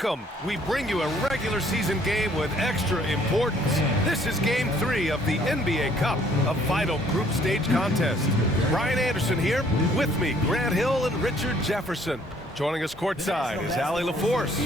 Welcome. We bring you a regular season game with extra importance. This is Game 3 of the NBA Cup, a vital group stage contest. Brian Anderson here, with me, Grant Hill and Richard Jefferson. Joining us courtside is Allie LaForce.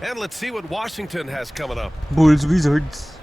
And let's see what Washington has coming up. Bulls Wizards.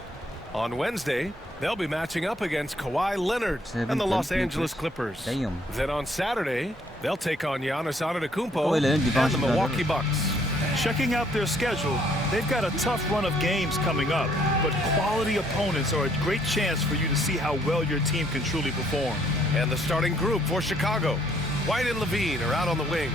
On Wednesday, they'll be matching up against Kawhi Leonard and the Los Angeles Clippers. Damn. Then on Saturday, they'll take on Giannis Antetokounmpo and the Milwaukee Bucks. Checking out their schedule, they've got a tough run of games coming up, but quality opponents are a great chance for you to see how well your team can truly perform. And the starting group for Chicago, White and Levine are out on the wings.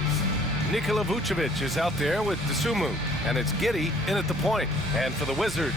Nikola Vucevic is out there with Dosunmu, and it's Giddey in at the point. And for the Wizards,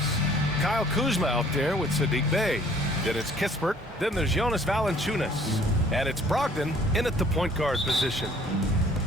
Kyle Kuzma out there with Saddiq Bey. Then it's Kispert. Then there's Jonas Valanciunas. And it's Brogdon in at the point guard position.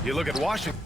You look at Washington.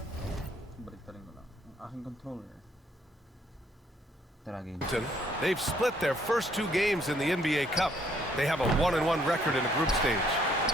They've split their first two games in the NBA Cup. They have a 1-1 record in the group stage.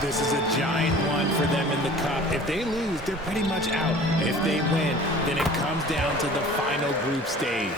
This is a giant one for them in the Cup. If they lose, they're pretty much out. If they win, then it comes down to the final group stage.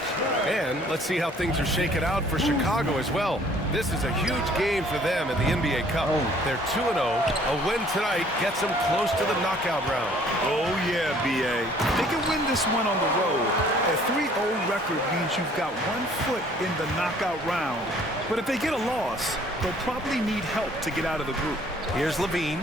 And let's see how things are shaken out for Chicago as well. This is a huge game for them in the NBA Cup. They're 2-0. A win tonight gets them close to the knockout round. Oh, yeah, B.A. They can win this one on the road. A 3-0 record means you've got 1 foot in the knockout round. But if they get a loss, they'll probably need help to get out of the group. Here's Levine,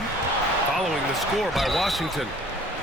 following the score by Washington.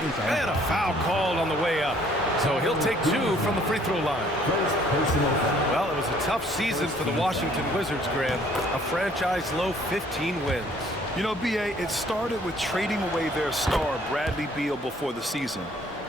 And a foul called on the way up. So he'll take 2 from the free throw line. Well, it was a tough season for the Washington Wizards, Grant. A franchise-low 15 wins. You know, B.A., it started with trading away their star, Bradley Beal, before the season.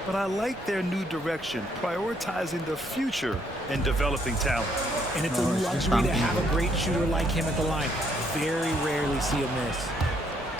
But I like their new direction, prioritizing the future and developing talent. And it's a luxury to have a great shooter like him at the line. Very rarely see a miss.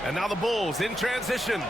And now the Bulls in transition.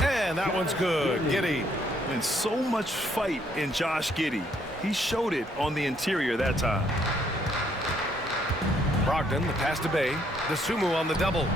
And that one's good. Giddey. And so much fight in Josh Giddey. He showed it on the interior that time. Brogdon, the pass to Bey. Dosunmu on the double.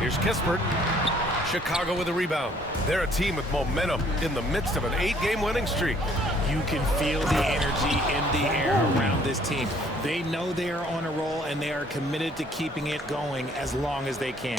Here's Kispert. Chicago with a rebound. They're a team with momentum in the midst of an 8-game winning streak. You can feel the energy in the air around this team. They know they are on a roll, and they are committed to keeping it going as long as they can.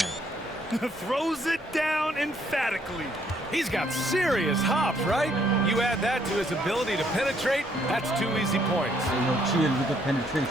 Throws it down emphatically. He's got serious hops, right? You add that to his ability to penetrate, that's 2 easy points.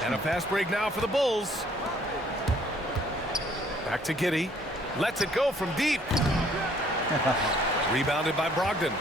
And a fast break now for the Bulls. Back to Giddey. Lets it go from deep. Rebounded by Brogdon.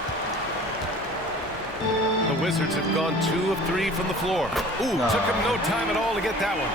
The Wizards have gone 2 of 3 from the floor. Ooh, took him no time at all to get that one.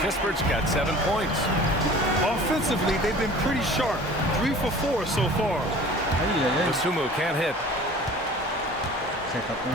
Kispert's got 7 points. Offensively, they've been pretty sharp. 3 for 4 so far. Dosunmu can't hit.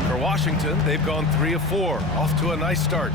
For Washington, they've gone 3 of 4. Off to a nice start.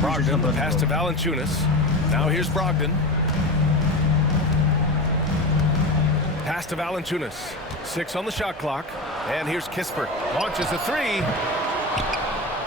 Brogdon, the pass to Valanciunas. Now here's Brogdon. Pass to Valanciunas. 6 on the shot clock. And here's Kispert. Launches a 3.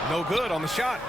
No good on the shot.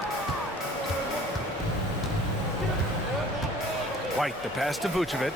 White, the pass to Vucevic.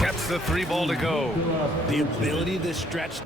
Gets the 3 ball to go. The ability to stretch.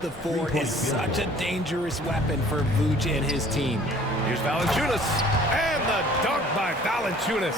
The 4 is such a dangerous weapon for Vooch and his team. Here's Valanciunas. And the dunk by Valanciunas.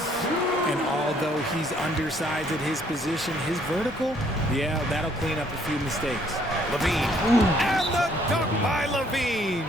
And although he's undersized at his position, his vertical, yeah, that'll clean up a few mistakes. Levine. And the dunk by Levine.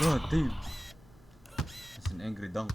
God damn. That's an angry dunk.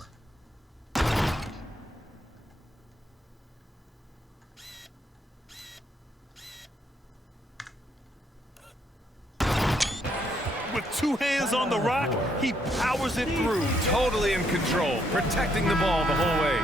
With 2 hands on the rock, he powers it through. Totally in control, protecting the ball the whole way.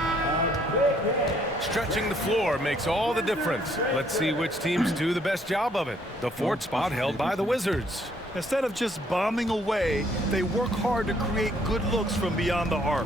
Stretching the floor makes all the difference. Let's see which teams do the best job of it. The 4th spot held by the Wizards. Instead of just bombing away, they work hard to create good looks from beyond the arc.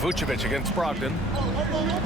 Vucevic against Brogdon.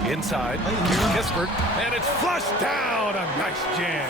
Inside, here's Kispert, and it's flushed down. A nice jam.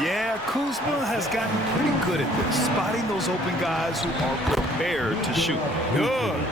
Yeah, Kuzma has gotten pretty good at this, spotting those open guys who are prepared to shoot. Good.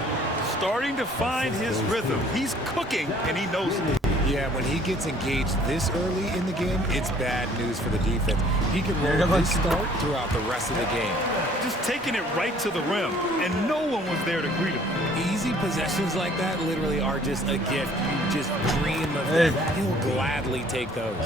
Starting to find his rhythm. He's cooking, and he knows it. Yeah, when he gets engaged this early in the game, it's bad news for the defense. He can roll this start throughout the rest of the game. Just taking it right to the rim, and no one was there to greet him. Easy possessions like that literally are just a gift. You just dream of them. He'll gladly take those.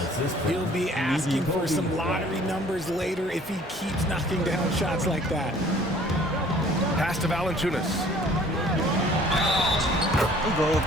He'll be asking for some lottery numbers later if he keeps knocking down shots like that. Pass to Valanciunas.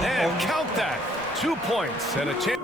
And count that. 2 points and a chance.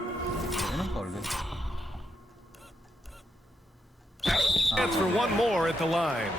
Chance for one more at the line.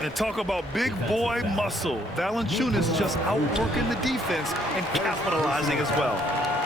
And talk about big boy muscle. Valanciunas just outworking the defense and capitalizing as well.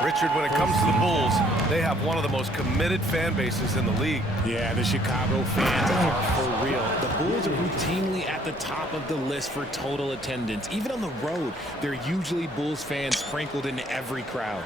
Richard, when it comes to the Bulls, they have one of the most committed fan bases in the league. Yeah, the Chicago fans are for real. The Bulls are routinely at the top of the list for total attendance. Even on the road, they're usually Bulls fans sprinkled in every crowd.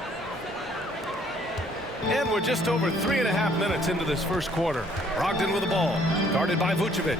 And we're just over 3.5 minutes into this first quarter. Brogdon with the ball, guarded by Vucevic.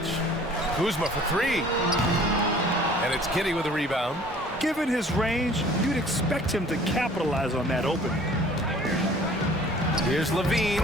Kuzma for three. And it's Giddey with a rebound. Given his range, you'd expect him to capitalize on that opening. Here's Levine.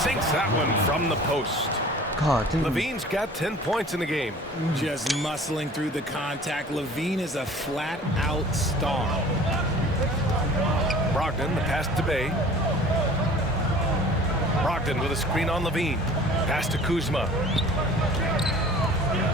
Sinks that one from the post. God, dude. Levine's got 10 points in the game. Just muscling through the contact. Levine is a flat-out star. Brogdon, the pass to Bay. Brogdon with a screen on Levine. Pass to Kuzma.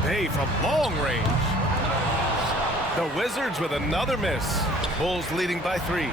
Bay from long range. The Wizards with another miss. Bulls leading by 3.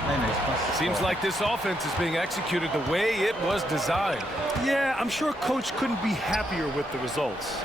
Seems like this offense is being executed the way it was designed. Yeah, I'm sure Coach couldn't be happier with the results.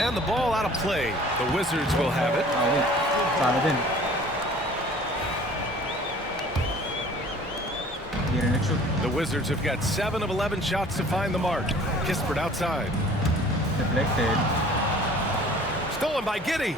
And the ball out of play. The Wizards will have it. The Wizards have got 7 of 11 shots to find the mark. Kispert outside. Deflected. Stolen by Giddey.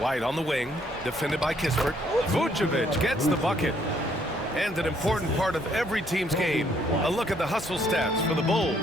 White on the wing, defended by Kispert. Vucevic gets the bucket. And an important part of every team's game, a look at the hustle stats for the Bulls.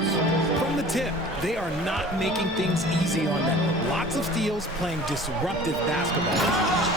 From the tip, they are not making things easy on them. Lots of steals, playing disruptive basketball.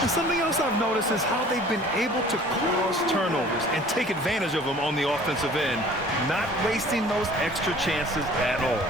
And something else I've noticed is how they've been able to cause turnovers and take advantage of them on the offensive end, not wasting those extra chances at all.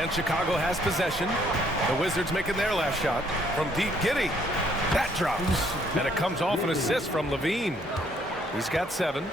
And Chicago has possession. The Wizards making their last shot from deep. Giddey. That drops. And it comes off an assist from Levine. He's got 7.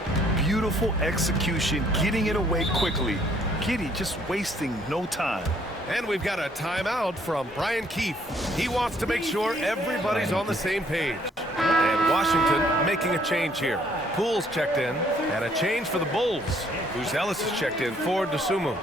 Beautiful execution, getting it away quickly. Giddey just wasting no time. And we've got a timeout from Brian Keefe. He wants to make sure everybody's on the same page. And Washington making a change here. Poole's checked in, and a change for the Bulls. Ellis is checked in for Dosunmu.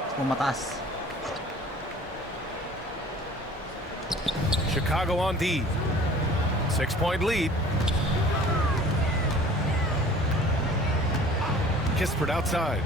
Chicago on D. 6-point lead. Kispert outside.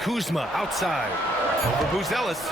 Kuzma outside. Over Ellis.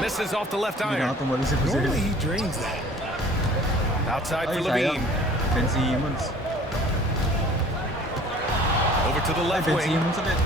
Misses off the left iron. Normally he drains that. Outside for Levine. Ben Simmons. Over to the left Ben wing. Simmons ulit.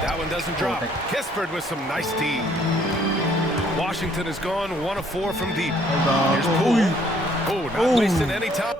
That one doesn't drop. Kispert with some nice D. Washington has gone 1 of 4 from deep. Here's Poole. Oh, not wasting any time.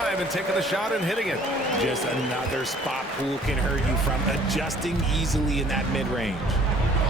And taking the shot and hitting it. Just another spot Poole can hurt you from, adjusting easily in that mid-range.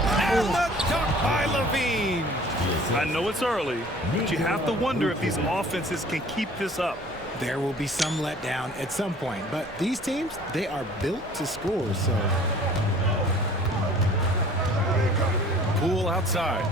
And the dunk by Levine. I know it's early, but you have to wonder if these offenses can keep this up. There will be some letdown at some point, but these teams, they are built to score, so. Poole outside.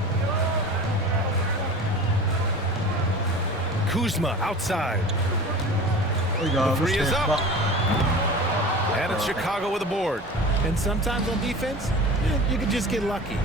Kuzma outside. The 3 is up. And it's Chicago with a board. And sometimes on defense, you can just get lucky.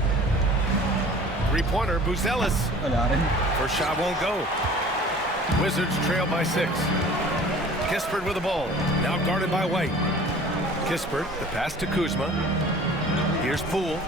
3-pointer, Ellis. First shot won't go. Wizards trail by 6. Kispert with the ball. Now guarded by White. Kispert, the pass to Kuzma. Here's Poole.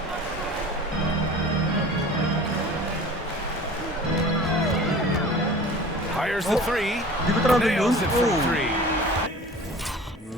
Fires the three. Di ba travel yun? Nails it from Oh. three.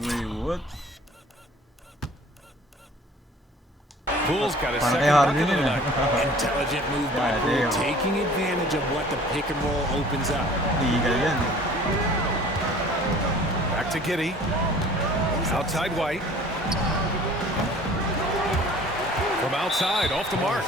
Wait, what? Poole's got his Parang second kay Harden bucket of yun the eh. night. Intelligent move by Yeah, Poole, damn. taking advantage of what the pick and roll opens up. Legal yan. Back to Giddey. Outside White. From outside, off the mark.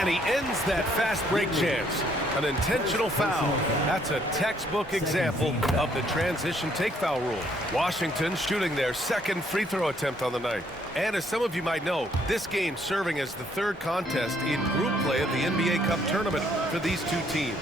And he ends that fast break chance. An intentional foul. That's a textbook example of the transition take foul rule. Washington shooting their second free throw attempt on the night. And as some of you might know, this game serving as the third contest in group play of the NBA Cup tournament for these two teams.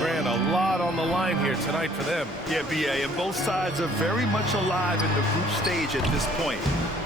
Grant, a lot on the line here tonight for them. Yeah, BA, and both sides are very much alive in the group stage at this point.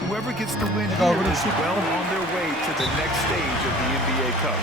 Whoever gets the win here is well on their way to the next stage of the NBA Cup.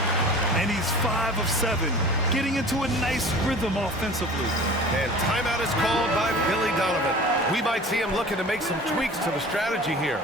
And he's 5 of 7, getting into a nice rhythm offensively. And timeout is called by Billy Donovan. We might see him looking to make some tweaks to the strategy here.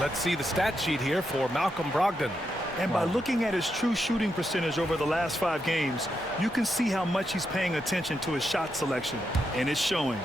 Let's see the stat sheet here for Malcolm Brogdon. And by looking at his true shooting percentage over the last 5 games, you can see how much he's paying attention to his shot selection, and it's showing.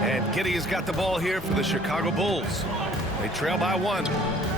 And Giddey has got the ball here for the Chicago Bulls. They trail by 1.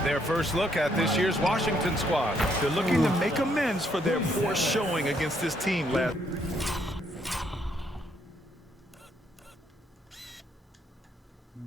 Their first look at this year's Washington squad. They're looking to make amends for their poor showing against this team last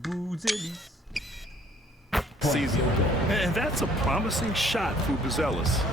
Buzelis. season. And that's a promising shot for Buzelis.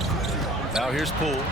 Now here's Poole.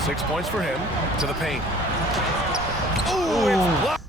6 points for him. To the paint. Oh, it's blocked.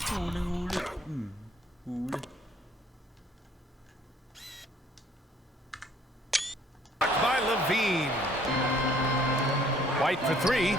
Huli. Huli. By Levine. White for 3.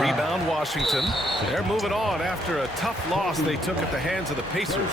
Rebound Washington. They're moving on after a tough loss they took at the hands of the Pacers.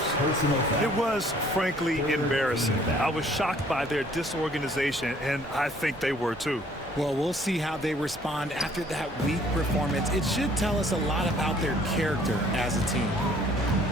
It was, frankly, embarrassing. I was shocked by their disorganization, and I think they were too. Well, we'll see how they respond after that weak performance. It should tell us a lot about their character as a team.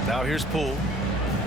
Now here's Poole.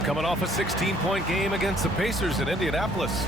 Coming off a 16-point game against the Pacers in Indianapolis.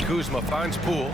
Kuzma finds Poole.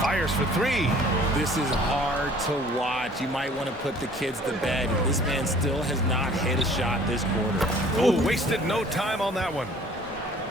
Fires for 3. This is hard to watch. You might want to put the kids to bed. This man still has not hit a shot this quarter. Oh, wasted no time on that one.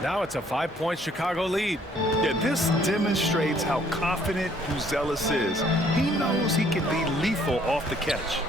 Now it's a 5-point Chicago lead. Yeah, this demonstrates how confident Buzelis is. He knows he can be lethal off the catch.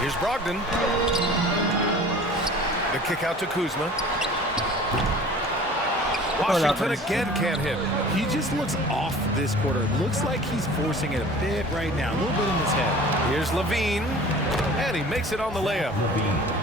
Here's Brogdon. The kick out to Kuzma. Washington again can't hit. He just looks off this quarter. Looks like he's forcing it a bit right now, a little bit in his head. Here's Levine, and he makes it on the layup.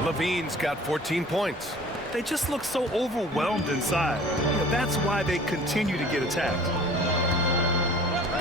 Levine's got 14 points. They just look so overwhelmed inside. Yeah, that's why they continue to get attacked.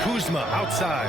Kuzma outside.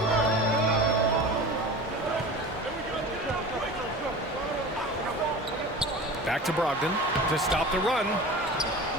Back to Brogdon to stop the run.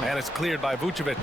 And it's cleared by Vucevic.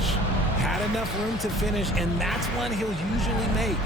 Had enough room to finish, and that's one he'll usually make.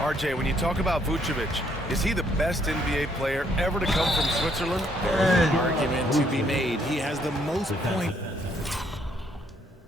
RJ, when you talk about Vucevic, is he the best NBA player ever to come from Switzerland? There's an argument to be made. He has the most points.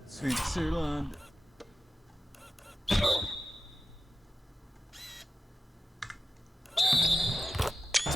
Switzerland.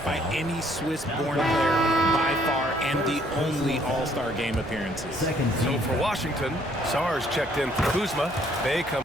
By any Swiss-born player by far, and the only All-Star game appearances. So for Washington, Sarge checked in for Kuzma. They come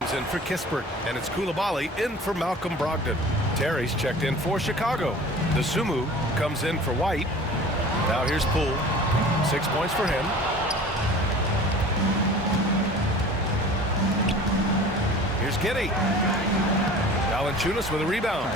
in for Kispert, and it's Coulibaly in for Malcolm Brogdon. Terry's checked in for Chicago. The Sumu comes in for White. Now here's Poole. 6 points for him. Here's Giddey. Valanciunas with a rebound.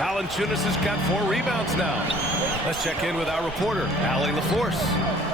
Valanciunas has got 4 rebounds now. Let's check in with our reporter, Allie LaForce.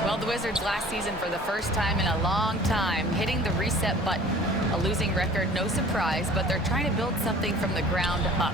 Well, the Wizards last season for the first time in a long time hitting the reset button. A losing record, no surprise, but they're trying to build something from the ground up.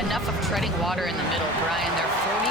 Enough of treading water in the middle, Brian. They're 45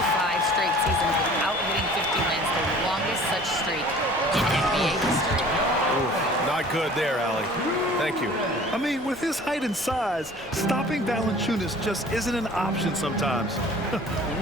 straight seasons without hitting 50 wins, the longest such streak in NBA history. Not quite good there, Allie. Thank you. I mean, with his height and size, stopping Valanciunas just isn't an option sometimes.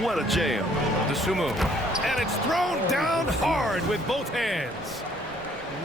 What a jam. DeSumo. And it's thrown down hard with both hands.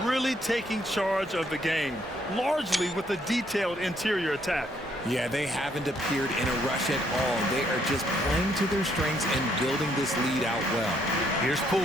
Really taking charge of the game, largely with a detailed interior attack. Yeah, they haven't appeared in a rush at all. They are just playing to their strengths and building this lead out well. Here's Poole.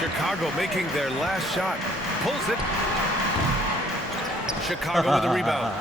Chicago making their last shot. Pulls it. Chicago with a rebound.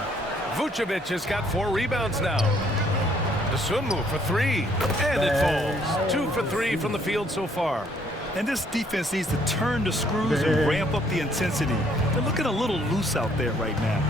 Vucevic has got 4 rebounds now. DeSumo for 3. And it falls. 2 for 3 from the field so far. And this defense needs to turn the screws and ramp up the intensity. They're looking a little loose out there right now.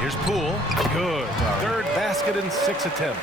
Here's Poole. Good. 3rd basket in 6 attempts.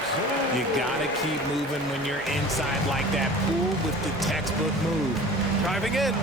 You gotta keep moving when you're inside like that. Poole with the textbook move. Driving in.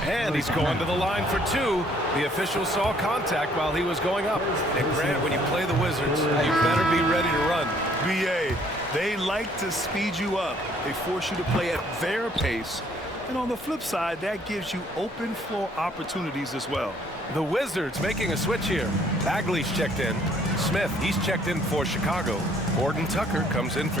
And he's going to the line for 2. The official saw contact while he was going up. And Grant, when you play the Wizards, you better be ready to run. BA, they like to speed you up. They force you to play at their pace. And on the flip side, that gives you open floor opportunities as well. The Wizards making a switch here. Bagley's checked in. Smith, he's checked in for Chicago. Gordon Tucker comes in for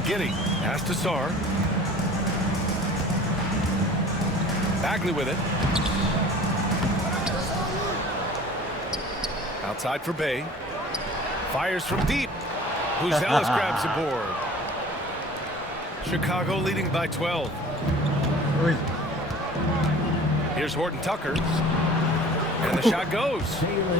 Giddey. Pass to Sarr. Bagley with it. Outside for Bay. Fires from deep. Buzelis grabs the board. Chicago leading by 12. Here's Horton Tucker. And the shot goes.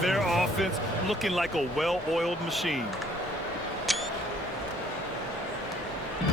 Their offense looking like a well-oiled machine.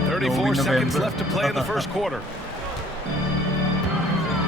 34 seconds left to play in the first quarter.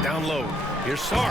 Down low. Here's Sarr.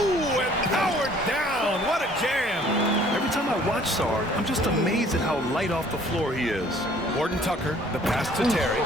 Ooh, and powered down. What a jam. Every time I watch Sarr, I'm just amazed at how light off the floor he is. Horton Tucker, the pass to Terry.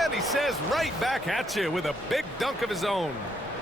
And he says right back at you with a big dunk of his own.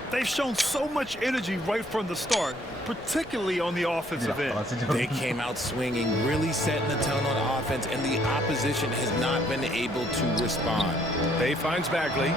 They've shown so much energy right from the start, particularly on the offensive end. They came out swinging, really setting the tone on offense, and the opposition has not been able to respond. Bay finds Bagley.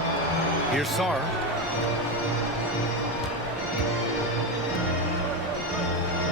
Here's Sarr.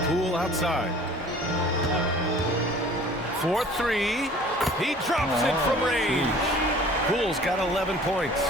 Poole outside. 4-3. He drops it from range. Poole's got 11 points.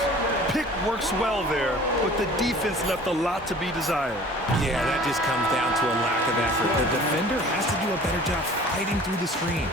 Pick works well there, but the defense left a lot to be desired. Yeah, that just comes down to a lack of effort. The defender has to do a better job fighting through the screen.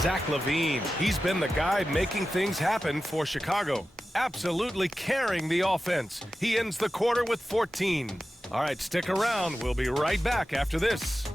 Zach LaVine, he's been the guy making things happen for Chicago. Absolutely carrying the offense. He ends the quarter with 14. All right, stick around. We'll be right back after this.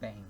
Bang.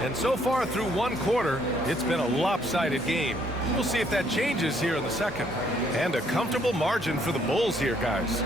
And so far through one quarter, it's been a lopsided game. We'll see if that changes here in the second. And a comfortable margin for the Bulls here, guys.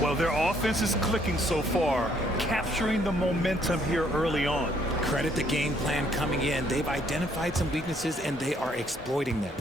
Well, their offense is clicking so far, capturing the momentum here early on. Credit the game plan coming in. They've identified some weaknesses, and they are exploiting them.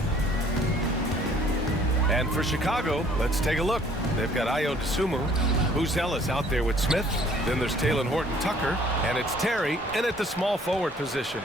And for Chicago, let's take a look. They've got Ayo DeSumo. Buzelis out there with Smith. Then there's Talen Horton Tucker. And it's Terry in at the small forward position.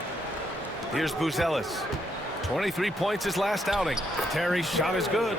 Here's Buzelis. 23 points his last outing. Terry's shot is good.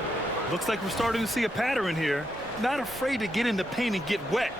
Looks like we're starting to see a pattern here. Not afraid to get in the paint and get wet.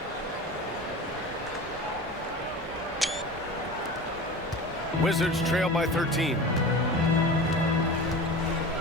Wizards trail by 13.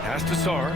Pass to Sarr.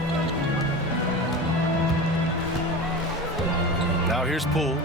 Now here's Poole.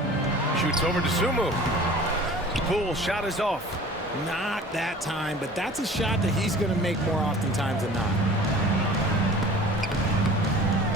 Shoots over to Sumu. Poole shot is off. Not that time, but that's a shot that he's going to make more oftentimes than not.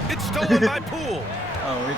It's stolen by Poole. Oh, wait.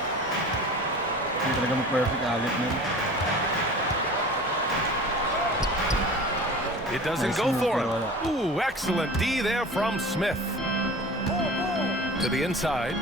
Hindi talaga mag-perfect alit nun. It doesn't Nice go move, for pero him. wala. Ooh, excellent D there from Smith. To the inside.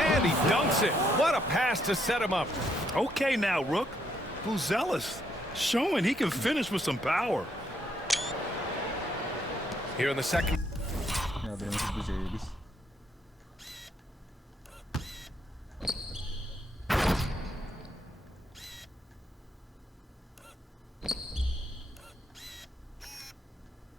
And he dunks it. What a pass to set him up. Okay now, Rook. Buzelis showing he can finish with some power. Here in the second. Grabe naman si Buzelis.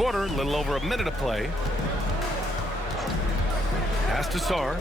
quarter, a little over a minute of play. Pass to Sarr.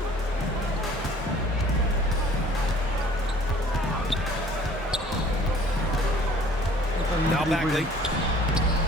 Now Bagley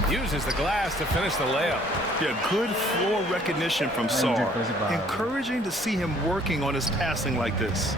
uses the glass to finish the layup. Yeah, good floor recognition from Sarr. Encouraging to see him working on his passing like this.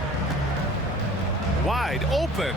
Wide open.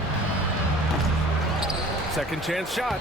Second chance shot.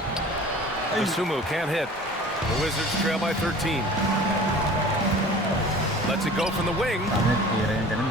Asumu can't hit. The Wizards trail by 13. Lets it go from the wing.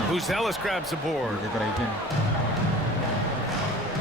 Buzelis grabs the board.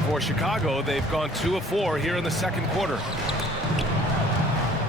For Chicago, they've gone 2 of 4 here in the second quarter.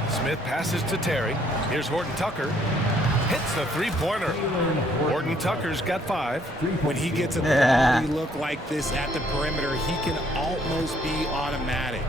Smith passes to Terry. Here's Horton Tucker. Hits the three-pointer. Horton Tucker's got 5. When he gets a quality look like this at the perimeter, he can almost be automatic.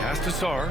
Pass to Sarr.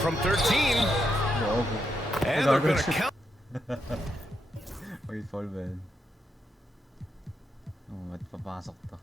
From 13. And they're going to count. Okay, foul ba yun? Oh, ba't papasok to?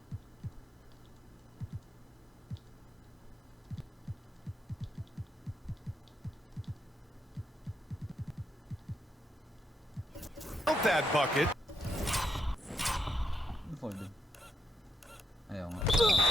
Count that bucket. Foul din. Ayaw nga.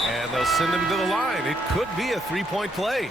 And they'll send him to the line. It could be a three-point play.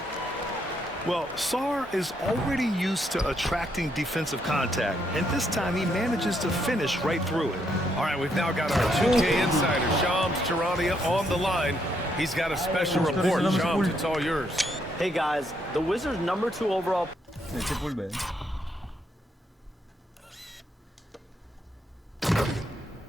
Well, Sarr is already used to attracting defensive contact, and this time he manages to finish right through it. All right, we've now got our 2K insider, Shams Charania, on the line. He's got a special report. Shams, it's all yours. Hey guys, the Wizards' #2 overall. Foul ba yun?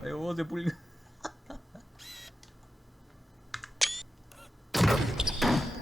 Ay, oo, foul.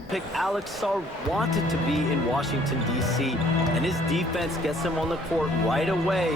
Pick Alex Sarr wanted to be in Washington, D.C., and his defense gets him on the court right away.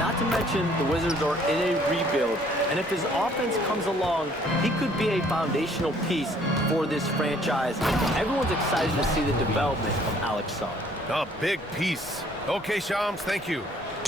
Not to mention, the Wizards are in a rebuild, and if his offense comes along, he could be a foundational piece for this franchise. Everyone's excited to see the development of Alex Sarr. A big piece. Okay, Shams, thank you.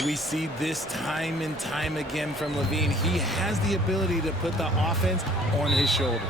We see this time and time again from Levine. He has the ability to put the offense on his shoulders.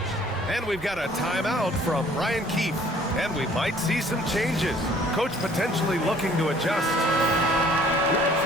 And we've got a timeout from Brian Keefe. And we might see some changes. Coach potentially looking to adjust.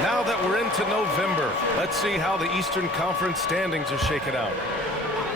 Now that we're into November, let's see how the Eastern Conference standings are shaken out.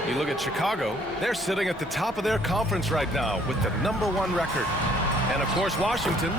You look at Chicago, they're sitting at the top of their conference right now with the #1 record. And of course, Washington.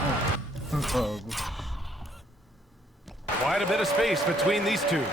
Quite a bit of space between these two.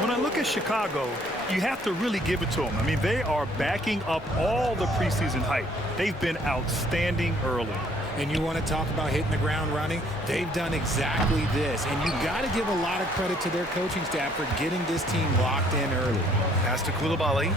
When I look at Chicago, you have to really give it to them. I mean, they are backing up all the preseason hype. They've been outstanding early. And you want to talk about hitting the ground running? They've done exactly this. And you got to give a lot of credit to their coaching staff for getting this team locked in early. Pass to Koulibaly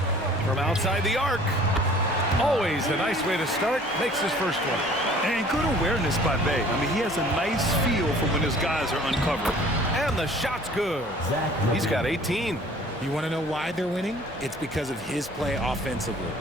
from outside the arc. Always a nice way to start. Makes his first one. And good awareness by Bay. I mean, he has a nice feel for when his guys are uncovered. And the shot's good. He's got 18. You want to know why they're winning? It's because of his play offensively.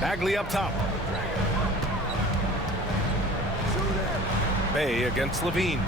Bagley up top. Bay against Levine.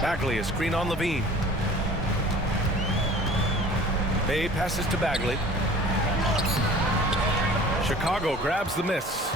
Bagley, a screen on Levine. Bay passes to Bagley. Chicago grabs the miss.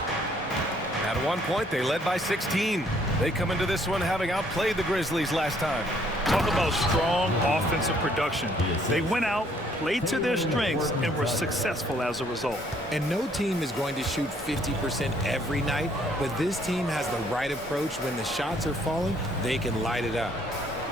At one point, they led by 16. They come into this one having outplayed the Grizzlies last time. Talk about strong offensive production. They went out, played to their strengths, and were successful as a result. And no team is going to shoot 50% every night, but this team has the right approach. When the shots are falling, they can light it up.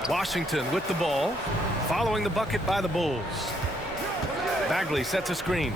Washington with the ball, following the bucket by the Bulls. Bagley sets a screen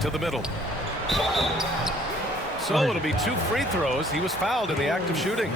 to the middle. So it'll be 2 free throws. He was fouled in the act of shooting.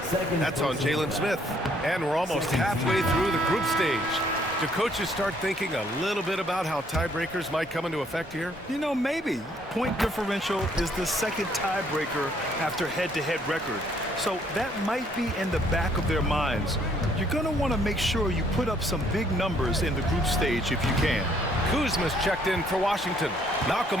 That's on Jalen Smith. And we're almost halfway through the group stage. Do coaches start thinking a little bit about how tiebreakers might come into effect here? You know, maybe. Point differential is the second tiebreaker after head-to-head record. So that might be in the back of their minds. You're going to want to make sure you put up some big numbers in the group stage if you can. Kuzma's checked in for Washington. Malcolm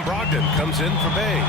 Brogdon comes in for Bay.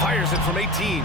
Fires it from 18.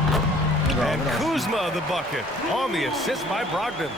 And Kuzma the bucket on the assist by Brogdon.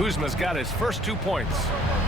Kuzma's got his first 2 points.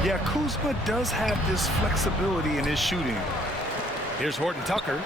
Yeah, Kuzma does have this flexibility in his shooting. Here's Horton Tucker.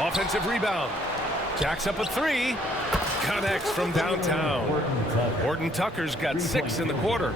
Offensive rebound. Jacks up a 3. Connects from downtown. Horton Tucker's got 6 in the quarter.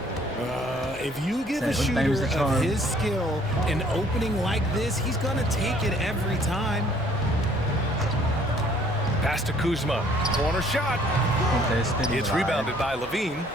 If you give a shooter of his skill an opening like this, he's going to take it every time. Pass to Kuzma. Corner shot. It's rebounded by Levine.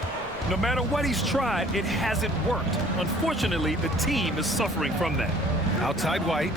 No matter what he's tried, it hasn't worked. Unfortunately, the team is suffering from that. Outside White.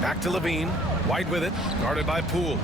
Back to Levine. White with it. Guarded by Poole.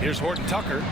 Here's Horton Tucker.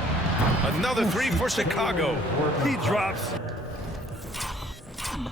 Another 3 for Chicago. He drops.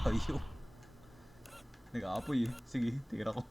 Layo. Nag-aapoy eh. Sige, tira ko.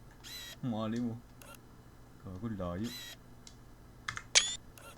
Mali mo. Gago, layo.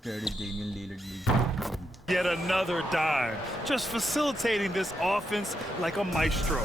Carry Damian Lillard league. Yet another dime. Just facilitating this offense like a maestro.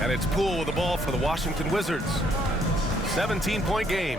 And it's Poole with the ball for the Washington Wizards. 17-point game.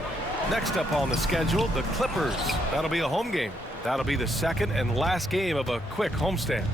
Next up on the schedule, the Clippers. That'll be a home game. That'll be the second and last game of a quick homestand.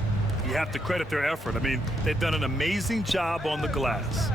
You have to credit their effort. I mean, they've done an amazing job on the glass.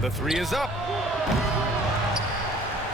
The 3 is up.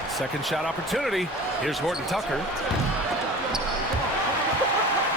Second shot opportunity. Here's Horton Tucker.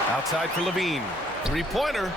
Outside for Levine. 3-pointer.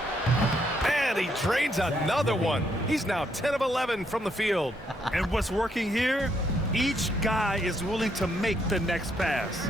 And he drains another one. He's now 10 of 11 from the field. And what's working here? Each guy is willing to make the next pass.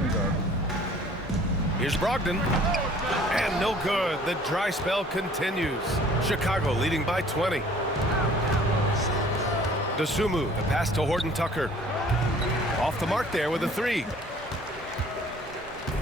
Here's Brogdon. And no good. The dry spell continues. Chicago leading by 20. Dosunmu, the pass to Horton Tucker. Off the mark there with a 3.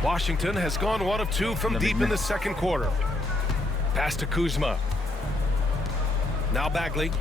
Washington has gone 1 of 2 from deep in the second quarter. Pass to Kuzma. Now Bagley.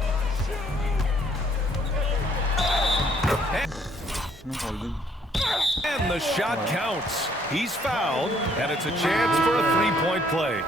And the shot counts. He's fouled, and it's a chance for a 3-point play.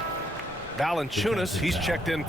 Valanciunas, he's checked in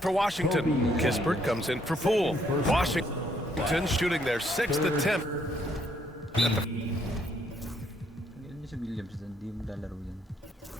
for Washington. Kispert comes in for Poole. Washington shooting their 6th attempt.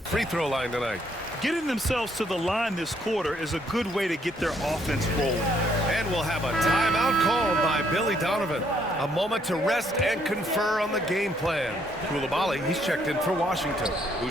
Free throw line tonight. Getting themselves to the line this quarter is a good way to get their offense rolling. And we'll have a timeout called by Billy Donovan. A moment to rest and confer on the game plan. Coulibaly, he's checked in for Washington.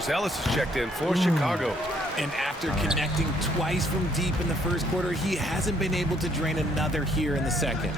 Ellis is checked in for Chicago. And after connecting twice from deep in the first quarter, he hasn't been able to drain another here in the second.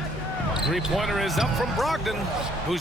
3-pointer is up from Brogdon.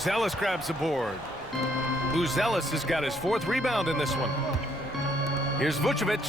Ellis grabs the board. Ellis has got his 4th rebound in this one. Here's Vucevic.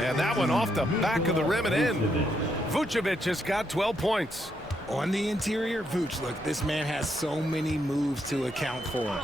And that one off the back of the rim and in. Vucevic has got 12 points. On the interior, Vooch, look, this man has so many moves to account for.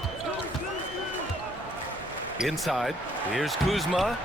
Inside, here's Kuzma.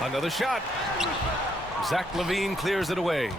Another shot. Zach LaVine clears it away.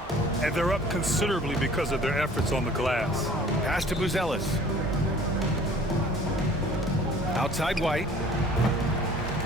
And they're up considerably because of their efforts on the glass. Pass to Ellis. Outside White.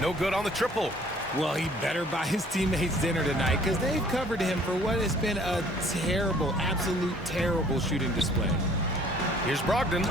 No good on the triple. Well, he better buy his teammates dinner tonight because they've covered him for what has been a terrible, absolute terrible shooting display. Here's Brogdon.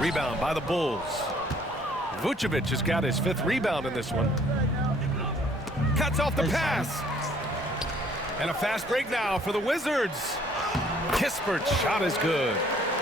Rebound by the Bulls. Vucevic has got his 5th rebound in this one. Cuts off the pass. And a fast break now for the Wizards. Kispert's shot is good.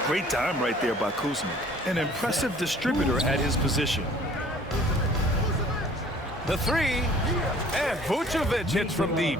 Great time right there by Kuzma. An impressive distributor at his position. The 3, and Vucevic hits from deep.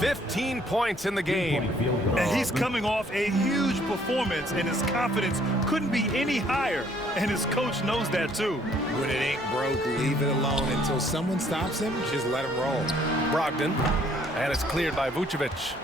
15 points in the game. And he's coming off a huge performance, and his confidence couldn't be any higher. And his coach knows that, too. When it ain't broke, leave it alone. Until someone stops him, just let him roll. Brogdon, and it's cleared by Vucevic.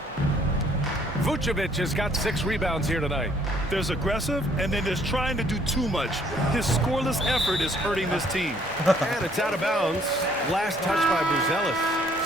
Vucevic has got 6 rebounds here tonight. There's aggressive, and then there's trying to do too much. His scoreless effort is hurting this team. And it's out of bounds. Last touch by Ellis.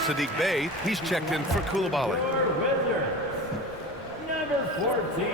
Sadiq Bey, he's checked in for Coulibaly. Number 14,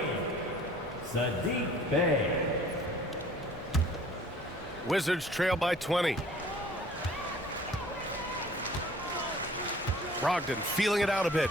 Sadiq Bey. Wizards trail by 20. Brogdon feeling it out a bit.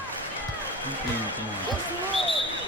Clean semua.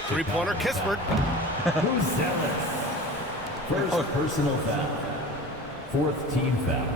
Three-pointer, Kispert. Who's zealous? First personal foul. Fourth team foul.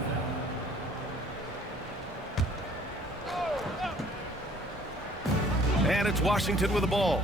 And it's Washington with the ball.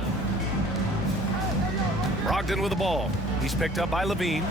Brogdon with the ball. He's picked up by Levine.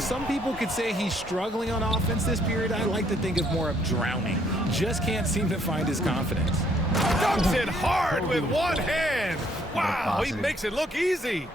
Some people could say he's struggling on offense this period. I like to think of more of drowning. Just can't seem to find his confidence. Dunks it hard with one hand. Wow, he makes it look easy.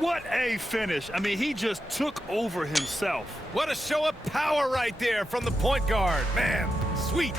What a finish. I mean, he just took over himself. What a show of power right there from the point guard. Man, sweet.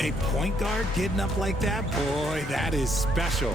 A point guard getting up like that? Boy, that is special.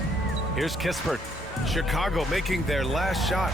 Here's Kispert. Chicago making their last shot.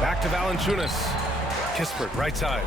Back to Valanciunas. Kispert, right side.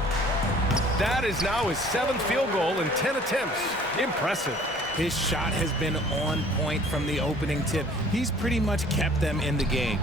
That is now his 7th field goal in 10 attempts. Impressive. His shot has been on point from the opening tip. He's pretty much kept them in the game.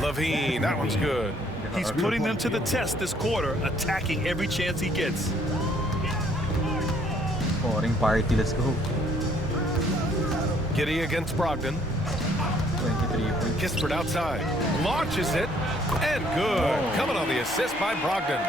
Levine, that one's good. He's putting them to the test this quarter, attacking every chance he gets. Scoring party, let's go. Giddey against Brogdon. 23 points. Kispert outside. Launches it. And good. Coming on the assist by Brogdon.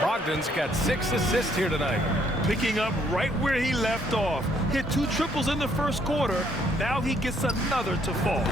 Brogdon's got 6 assists here tonight. Picking up right where he left off. Hit 2 triples in the first quarter. Now he gets another to fall.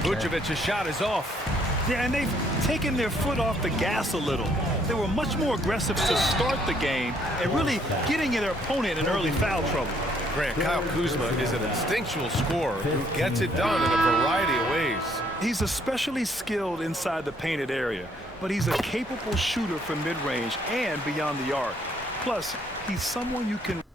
Vucevic's shot is off. Yeah, and they've taken their foot off the gas a little. They were much more aggressive to start the game and really getting their opponent in early foul trouble. Grant, Kyle Kuzma is an instinctual scorer who gets it done in a variety of ways. He's especially skilled inside the painted area, but he's a capable shooter from mid-range and beyond the arc. Plus, he's someone you can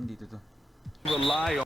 Dito to. rely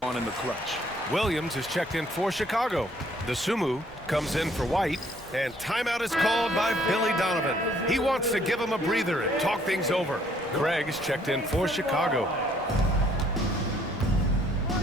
on in the clutch. Williams is checked in for Chicago. The Sumu comes in for White, and timeout is called by Billy Donovan. He wants to give him a breather and talk things over. Craig is checked in for Chicago.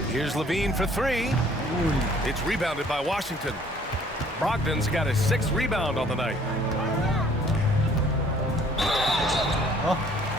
Here's Levine for 3. It's rebounded by Washington. Brogdon's got his 6th rebound on the night.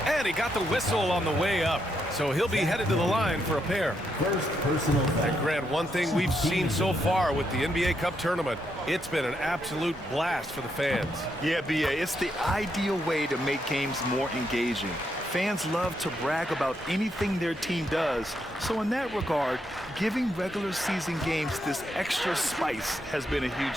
And he got the whistle on the way up, so he'll be headed to the line for a pair. First personal foul. And Grant, one thing we've seen so far with the NBA Cup tournament, it's been an absolute blast for the fans. Yeah, BA, it's the ideal way to make games more engaging. Fans love to brag about anything their team does, so in that regard, giving regular season games this extra spice has been a huge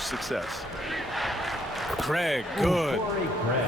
success. Craig, good.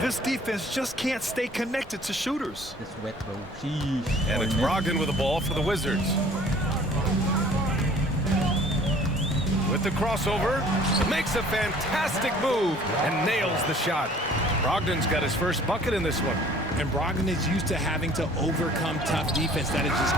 This defense just can't stay connected to shooters. It's wet, bro. Sheesh. And it's Brogdon with the ball for the Wizards. With the crossover, makes a fantastic move and nails the shot. Brogdon's got his first bucket in this one. And Brogdon is used to having to overcome tough defense. That is just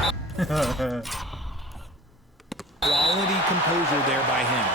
quality composure there by him.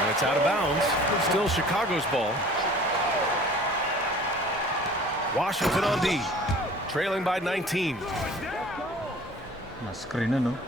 And it's out of bounds. Still Chicago's ball. Washington on D, trailing by 19. Mas screen na, no?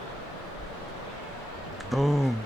Boom.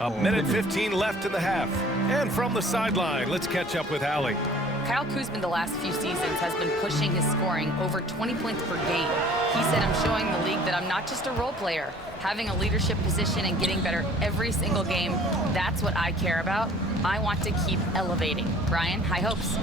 A minute 15 left in the half. And from the sideline, let's catch up with Allie. Kyle Kuzma the last few seasons has been pushing his scoring over 20 points per game. He said, I'm showing the league that I'm not just a role player. Having a leadership position and getting better every single game, that's what I care about. I want to keep elevating. Brian, high hopes.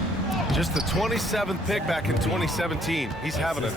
Just the 27th pick back in 2017. He's having a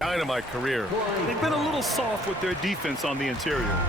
dynamite career. They've been a little soft with their defense on the interior.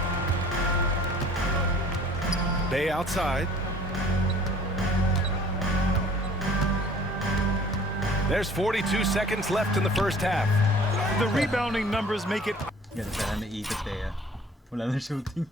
Bay outside. There's 42 seconds left in the first half. The rebounding numbers make it Ganda sana naikot kaya. Wala na shooting.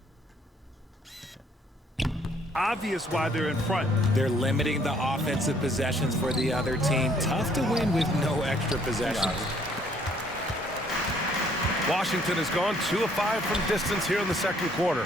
obvious why they're in front. They're limiting the offensive possessions for the other team. Tough to win with no extra possessions. Washington has gone 2 of 5 from distance here in the second quarter.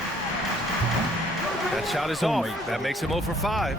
That shot is off. That makes him 0 for 5.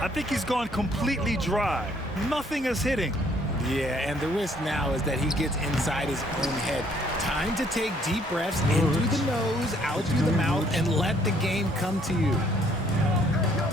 I think he's gone completely dry. Nothing is hitting. Yeah, and the risk now is that he gets inside his own head. Time to take deep breaths in through the nose, out through the mouth, and let the game come to you.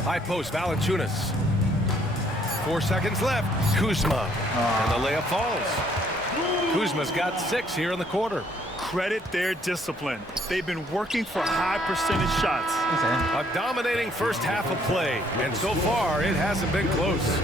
High post, Valanciunas. 4 seconds left. Kuzma. And the layup falls. Kuzma's got 6 here in the quarter. Credit their discipline. They've been working for high percentage shots. A dominating first half of play, and so far it hasn't been close.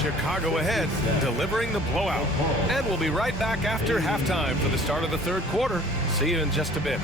Chicago ahead, delivering the blowout. And we'll be right back after halftime for the start of the third quarter. See you in just a bit.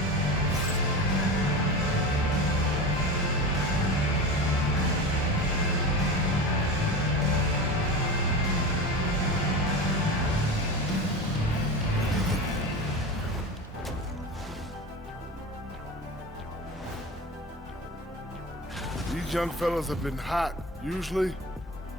These young fellas have been hot. Usually,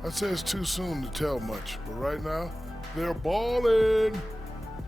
I'd say it's too soon to tell much, but right now, they're balling.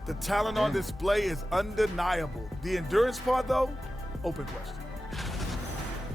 The talent on display is undeniable. The endurance part, though, open question.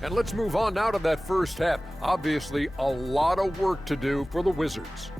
And let's move on now to that first half. Obviously, a lot of work to do for the Wizards.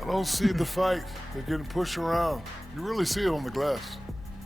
I don't see the fight. They're getting pushed around. You really see it on the glass.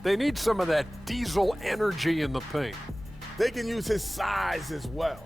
They need some of that diesel energy in the paint. They can use his size as well.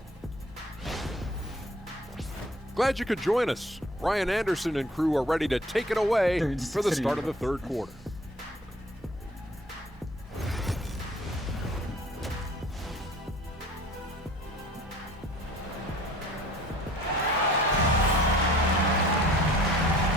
Glad you could join us. Ryan Anderson and crew are ready to take it away for the start of the third quarter.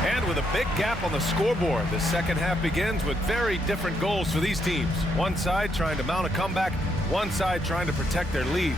And with a big gap on the scoreboard, the second half begins with very different goals for these teams. One side trying to mount a comeback, one side trying to protect their lead.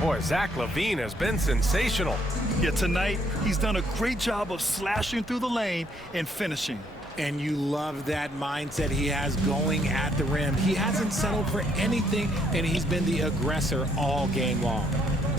Boy, Zach LaVine has been sensational. Yeah, tonight, he's done a great job of slashing through the lane and finishing. And you love that mindset he has going at the rim. He hasn't settled for anything, and he's been the aggressor all game long.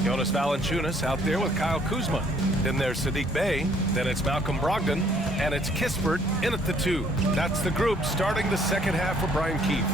Jonas Valanciunas out there with Kyle Kuzma. Then there's Sadiq Bey. Then it's Malcolm Brogdon. And it's Kispert in at the 2. That's the group starting the second half for Brian Keefe.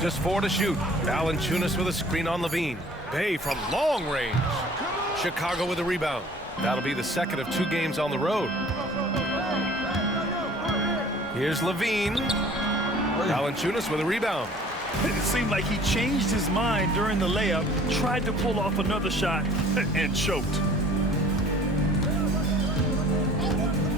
Just 4 to shoot. Valanciunas with a screen on LaVine. Bey from long range. Chicago with a rebound. That'll be the second of 2 games on the road. Here's LaVine. Valanciunas with a rebound. It seemed like he changed his mind during the layup, tried to pull off another shot, and choked.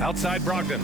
Outside Brogdon.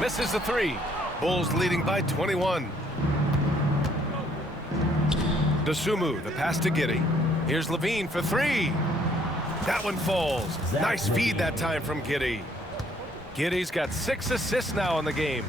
Misses the 3. Bulls leading by 21. Dosunmu, the pass to Giddey. Here's LaVine for 3. That one falls. Nice feed that time from Giddey. Giddey's got 6 assists now in the game.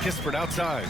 Kispert outside.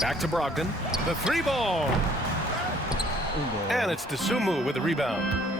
Back to Brogdon. The 3-ball. And it's Dosunmu with the rebound.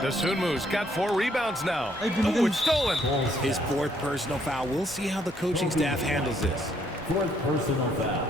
Dosunmu's got 4 rebounds now. Oh, it's stolen. His 4th personal foul. We'll see how the coaching staff handles this. 4th personal foul.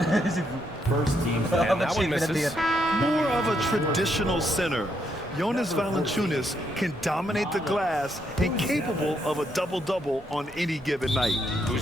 First team foul. And that one misses. More of a traditional center. Jonas Valanciunas can dominate the glass and capable of a double-double on any given night.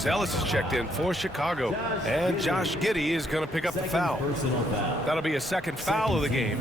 Ellis is checked in for Chicago. And Josh Giddey is going to pick up the foul. That'll be a second foul of the game.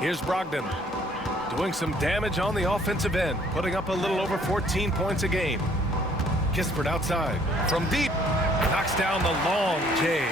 Here's Brogdon doing some damage on the offensive end, putting up a little over 14 points a game. Kispert outside from deep, knocks down the long J.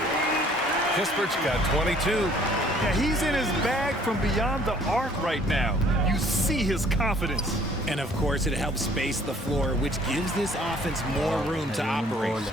Kispert's got 22. Yeah, he's in his bag from beyond the arc right now. You see his confidence. And of course, it helps space the floor, which gives this offense more room to operate.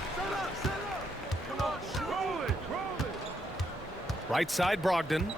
Right side Brogdon.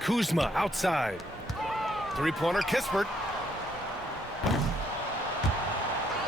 Kuzma outside. 3-pointer Kispert.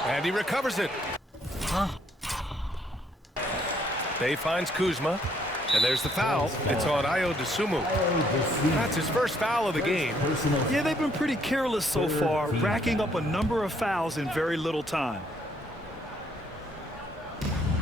And he recovers it. Bey finds Kuzma. And there's the foul. It's on Ayo Dosunmu. That's his first foul of the game. Yeah, they've been pretty careless so far, racking up a number of fouls in very little time.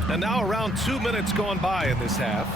And now around 2 minutes gone by in this half.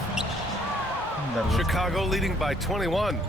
Chicago leading by 21.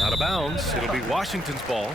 Out of bounds. It'll be Washington's ball.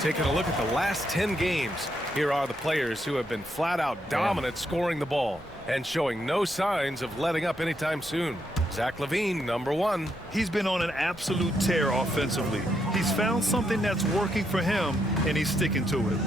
Taking a look at the last 10 games. Here are the players who have been flat out dominant scoring the ball. and showing no signs of letting up anytime soon. Zach LaVine, number 1. He's been on an absolute tear offensively. He's found something that's working for him, and he's sticking to it.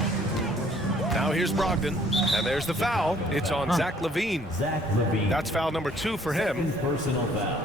Now here's Brogdon, and there's the foul. It's on Zach LaVine. Zach LaVine. That's foul number 2 for him. Second personal foul.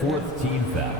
4th team foul.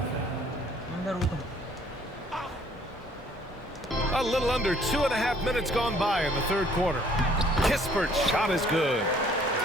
A little under 2.5 minutes gone by in the third quarter. Kispert's shot is good.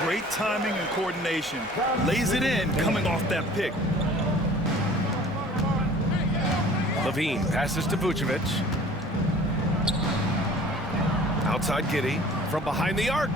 Great timing and coordination. Lays it in coming off that pick. LaVine passes to Vucevic. Outside Giddey from behind the arc.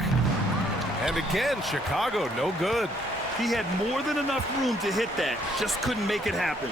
And again, Chicago no good. He had more than enough room to hit that. Just couldn't make it happen.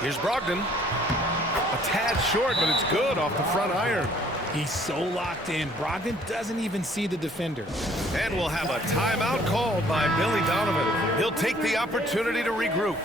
Here's Brogdon. A tad short, but it's good off the front iron. He's so locked in. Brogdon doesn't even see the defender. And we'll have a timeout called by Billy Donovan. He'll take the opportunity to regroup.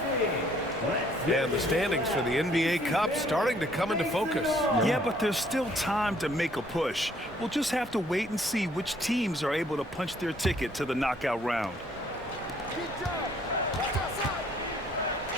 And the standings for the NBA Cup starting to come into focus. Yeah, but there's still time to make a push. We'll just have to wait and see which teams are able to punch their ticket to the knockout round.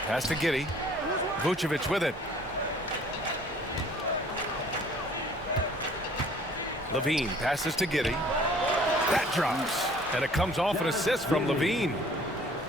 Pass to Giddey. Vucevic with it. LaVine passes to Giddey. That drops. And it comes off an assist from LaVine.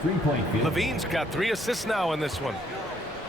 LaVine's got 3 assists now in this one.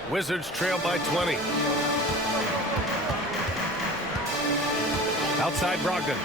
Wizards trail by 20. Outside Brogdon.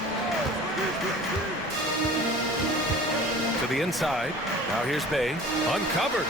To the inside. Now here's Bay. Uncovered.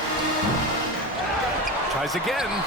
Tries again.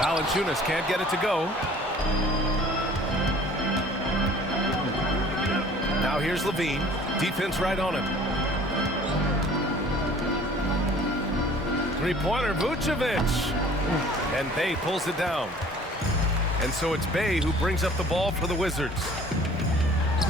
Valanciunas can't get it to go. Now here's LaVine. Defense right on him. Three-pointer, Vucevic. And Bay pulls it down. And so it's Bay who brings up the ball for the Wizards.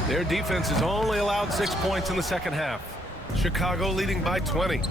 Their defense has only allowed 6 points in the second half. Chicago leading by 20.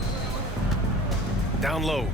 Down low.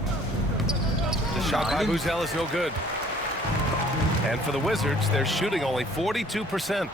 The shot by Buzel is no good. And for the Wizards, they're shooting only 42%.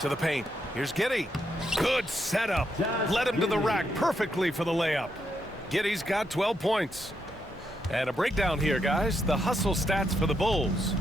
To the paint. Here's Giddey. Good setup. Led him to the rack perfectly for the layup. Giddey's got 12 points. And a breakdown here, guys. The hustle stats for the Bulls.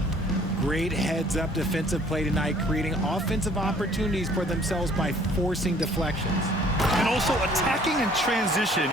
Great heads-up defensive play tonight, creating offensive opportunities for themselves by forcing deflections. And also attacking in transition.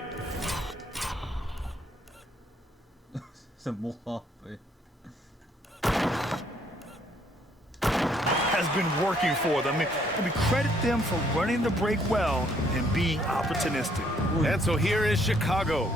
Has been working for them. I mean, credit them for running the break well and being opportunistic. And so here is Chicago,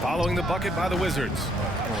following the bucket by the Wizards.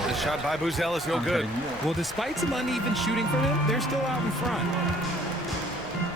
The shot by Buzel is no good. Well, despite some uneven shooting for them, they're still out in front.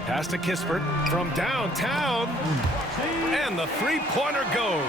Pass to Kispert from downtown. And the three-pointer goes.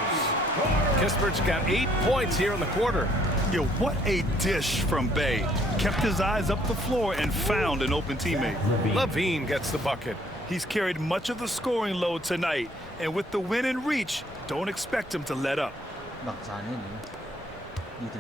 Kispert's got 8 points here in the quarter. Yo, what a dish from Bay. Kept his eyes up the floor and found an open teammate. LaVine gets the bucket. He's carried much of the scoring load tonight. And with the win in reach, don't expect him to let up.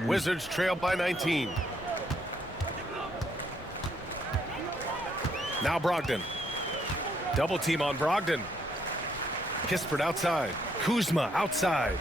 Wizards trail by 19. Now Brogdon. Double team on Brogdon. Kispert outside. Kuzma outside.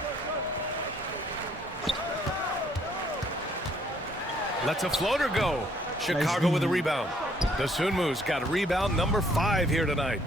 Lets a floater go. Chicago with a rebound. Dosunmu's got a rebound number 5 here tonight.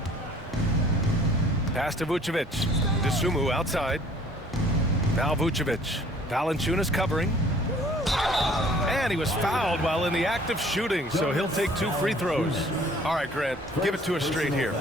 Pass to Vucevic. Dosunmu outside. Now Vucevic. Valanciunas covering. And he was fouled while in the act of shooting, so he'll take 2 free throws. All right, Grant, give it to us straight here.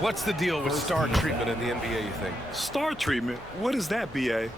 What's the deal with star treatment in the NBA, you think? Star treatment? What is that, B.A.?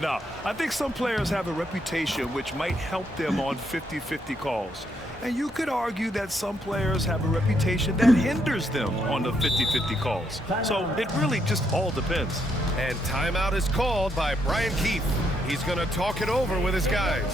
No, I think some players have a reputation which might help them on 50-50 calls. And you could argue that some players have a reputation that hinders them on the 50-50 calls. So it really just all depends. And timeout is called by Brian Keith. He's going to talk it over with his guys.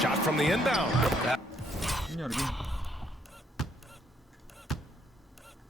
Shot from the inbound.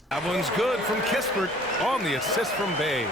That one's good from Kispert on the assist from Bay.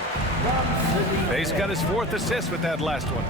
Bay's got his 4th assist with that last one.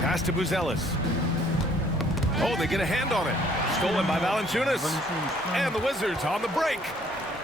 Pass to Buzelis. Oh, they get a hand on it. Stolen by Valanciunas. And the Wizards on the break.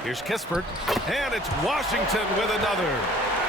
Here's Kispert. And it's Washington with another.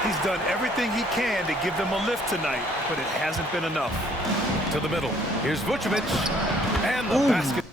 He's done everything he can to give them a lift tonight, but it hasn't been enough. To the middle. Here's Vucevic. And the basket.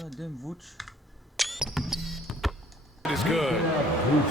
Goddamn Vuce. Is good.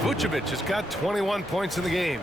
Vucevic has got 21 points in the game.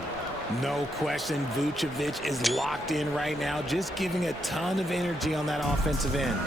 No question, Vucevic is locked in right now, just giving a ton of energy on that offensive end.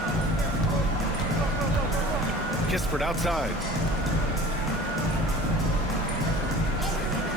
Kispert outside.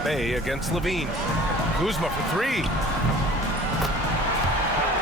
Bay against Levine. Kuzma for three.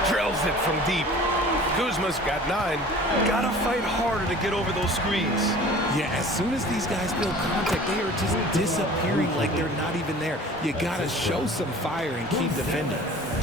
Drills it from deep. Kuzma's got 9. Gotta fight harder to get over those screens. Yeah, as soon as these guys feel contact, they are just disappearing like they're not even there. You gotta show some fire and keep defending.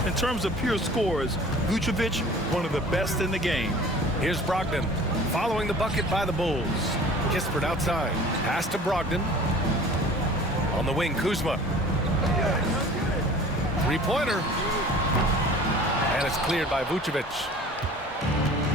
In terms of pure scores, Vucevic, one of the best in the game. Here's Brogdon, following the bucket by the Bulls. Kispert outside. Pass to Brogdon. On the wing, Kuzma. Three-pointer. And it's cleared by Vucevic.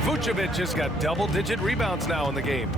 Vucevic has got double-digit rebounds now in the game.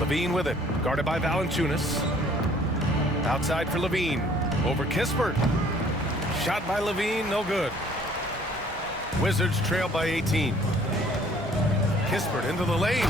Levine with it, guarded by Valanciunas. Outside for Levine, over Kispert. Shot by Levine, no good. Wizards trail by 18. Kispert into the lane.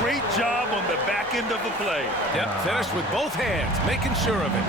Great job on the back end of the play. Yep, finished with both hands, making sure of it.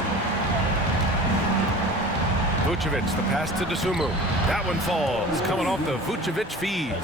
Vucevic, the pass to Dosunmu. That one falls, coming off the Vucevic feed.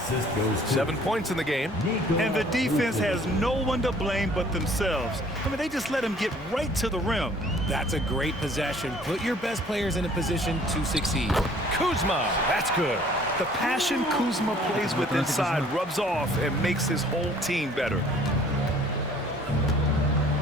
7 points in the game. And the defense has no one to blame but themselves. I mean, they just let him get right to the rim. That's a great possession. Put your best players in a position to succeed. Kuzma, that's good. The passion Kuzma plays with inside rubs off and makes his whole team better.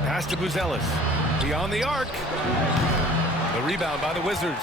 Pass to Buzelis. Beyond the arc. The rebound by the Wizards.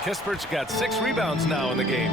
Kispert's got 6 rebounds now in the game.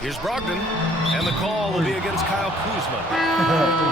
Here's Brogdon, and the call will be against Kyle Kuzma.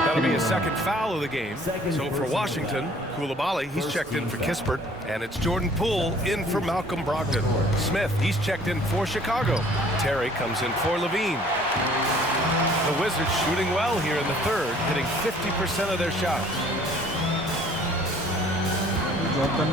That'll be a second foul of the game. So for Washington, Coulibaly, he's checked in for Kispert, and it's Jordan Poole in for Malcolm Brogdon. Smith, he's checked in for Chicago. Terry comes in for Levine. The Wizards shooting well here in the third, hitting 50% of their shots.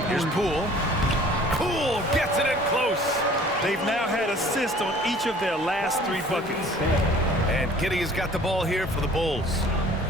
Here's Poole. Poole gets it in close. They've now had assists on each of their last 3 buckets. And Giddey has got the ball here for the Bulls.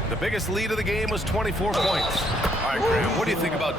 The biggest lead of the game was 24 points. All right, Graham, what do you think about...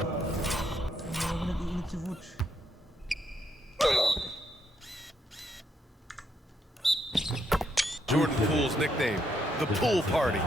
Jordan Poole's nickname, the Pool Party.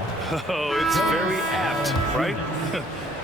Oh, it's very apt, right?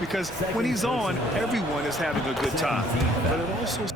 Because when he's on, everyone is having a good time. But it also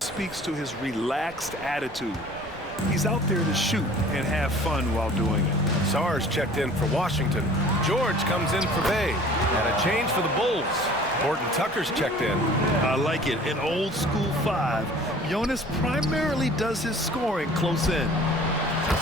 speaks to his relaxed attitude. He's out there to shoot and have fun while doing it. Sarge checked in for Washington. George comes in for Bay. And a change for the Bulls. Horton Tucker's checked in. I like it. In old school 5, Jonas primarily does his scoring close in.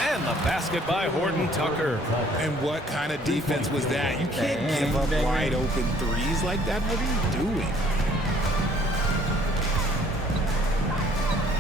And the basket by Horton Tucker. And what kind of defense was that? You can't give up wide open threes like that. What are you doing?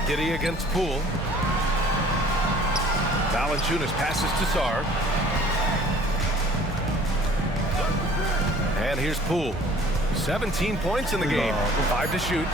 Giddey against Poole. Valanciunas passes to Sarr. And here's Poole. 17 points in the game. 5 to shoot.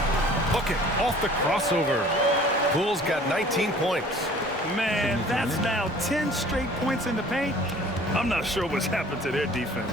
Book it off the crossover. Poole's got 19 points. Man, that's now 10 straight points in the paint. I'm not sure what's happened to their defense.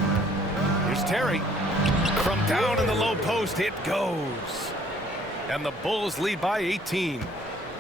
Here's Terry. From down in the low post, it goes. And the Bulls lead by 18.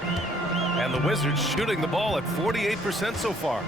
And the Wizards shooting the ball at 48% so far.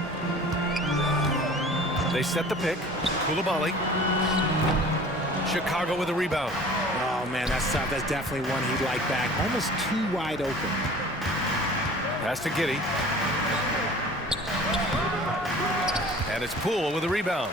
They set the pick. Coulibaly. Chicago with a rebound. Oh, man, that's tough. That's definitely one he'd like back. Almost too wide open. Pass to Giddey. And it's Poole with a rebound.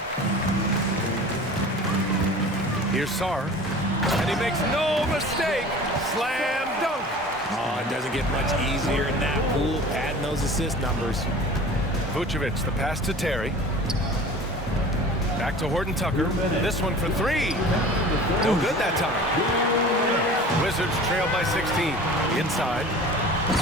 Here's Sarr. And he makes no mistake. Slam dunk. Oh, it doesn't get much easier in that. Poole padding those assist numbers. Vucevic, the pass to Terry. Back to Horton Tucker. This one for three. No good that time. Wizards trail by 16. Inside.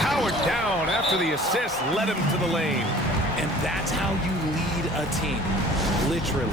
Powered down after the assist led him to the lane. And that's how you lead a team, literally.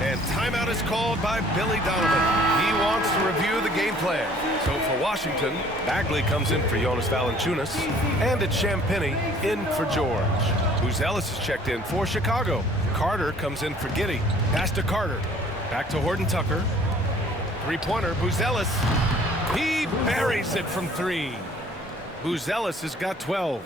And timeout is called by Billy Donovan. He wants to review the game plan. So for Washington, Bagley comes in for Jonas Valanciunas. And it's Champagnie in for George. Buzelis is checked in for Chicago. Carter comes in for Giddey. Pass to Carter. Back to Horton Tucker. Three-pointer, Buzelis. He buries it from three. Buzelis has got 12.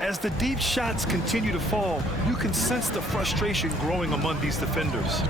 As the deep shots continue to fall, you can sense the frustration growing among these defenders.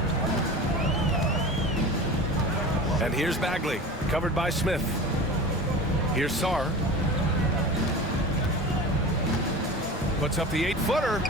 And here's Bagley, covered by Smith. Here's Sarr. Puts up the 8-footer.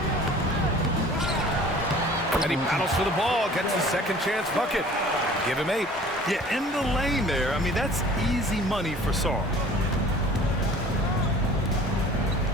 And he battles for the ball, gets the second chance bucket. Give him 8. Yeah, in the lane there. I mean, that's easy money for Sarr.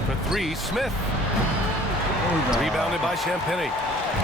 For three, Smith. Rebounded by Champagnie.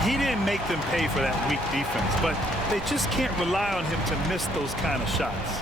He didn't make them pay for that weak defense, but they just can't rely on him to miss those kind of shots.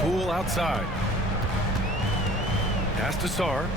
Poole outside. Pass to Sarr.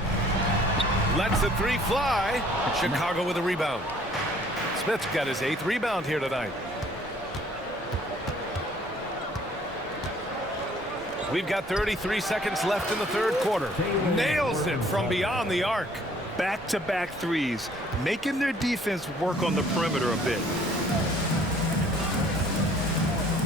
Lets the three fly. Chicago with a rebound. Smith's got his 8th rebound here tonight. We've got 33 seconds left in the third quarter. Nails it from beyond the arc. Back-to-back threes, making their defense work on the perimeter a bit.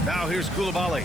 Now here's Coulibaly.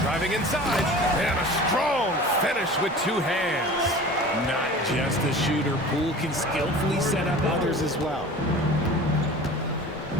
Driving inside. And a strong finish with 2 hands. Not just a shooter. Poole can skillfully set up others as well.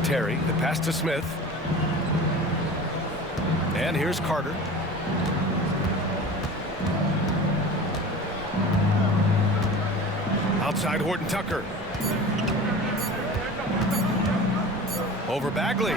Terry, the pass to Smith. And here's Carter. Outside Horton Tucker. Over Bagley.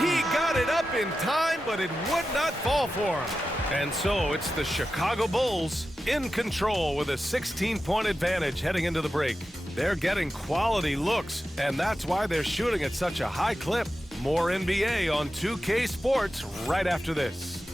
He got it up in time, but it would not fall for him. And so it's the Chicago Bulls in control with a 16-point advantage heading into the break. They're getting quality looks, and that's why they're shooting at such a high clip. More NBA on 2K Sports right after this.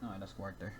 No, that's quarter.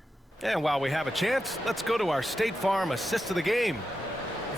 And while we have a chance, let's go to our State Farm assist of the game.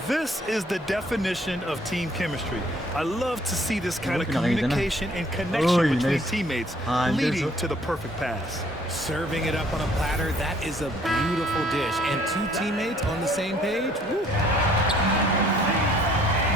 This is the definition of team chemistry. I love to see this kind of communication and connection between teammates leading to the perfect pass. Serving it up on a platter, that is a beautiful dish. And 2 teammates on the same page. Woo.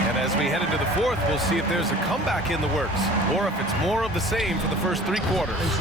And as we head into the fourth, we'll see if there's a comeback in the works or if it's more of the same for the first 3 quarters.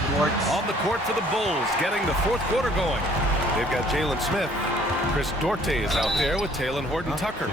On the court for the Bulls, getting the fourth quarter going. They've got Jalen Smith. Chris Duarte is out there with Taylor Horton Tucker.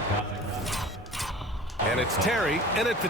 And it's Terry in at the...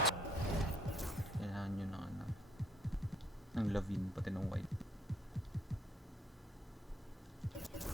Kailangan nyo ng Levine pati ng White.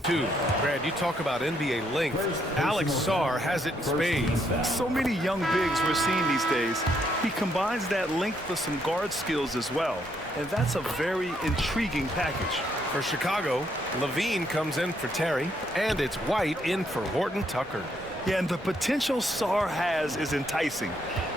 2. Brad, you talk about NBA length. Alex Sarr has it in spades. So many young bigs we're seeing these days. He combines that length with some guard skills as well. And that's a very intriguing package. For Chicago, Levine comes in for Terry, and it's White in for Horton Tucker. Yeah, and the potential Sarr has is enticing.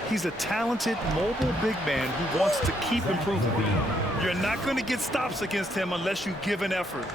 He's a talented, mobile big man who wants to keep improving. You're not going to get stops against him unless you give an effort.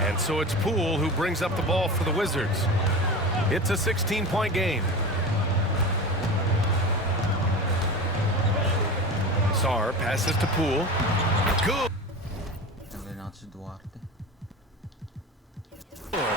And so it's Poole who brings up the ball for the Wizards. It's a 16-point game. Sarr passes to Poole. Good.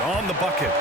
On the bucket.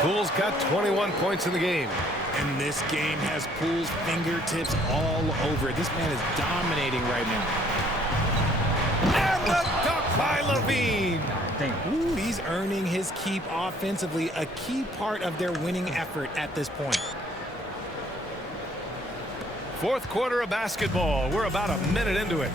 Poole's got 21 points in the game. And this game has Poole's fingertips all over it. This man is dominating right now. And the dunk by Levine. Ooh, he's earning his keep offensively, a key part of their winning effort at this point. Fourth quarter of basketball. We're about a minute into it.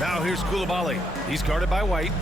Now here's Coulibaly. He's guarded by White.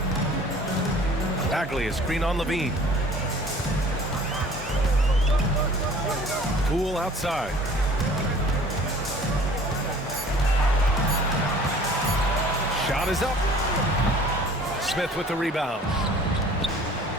Bagley is screen on Levine. Poole outside. Shot is up. Smith with the rebound.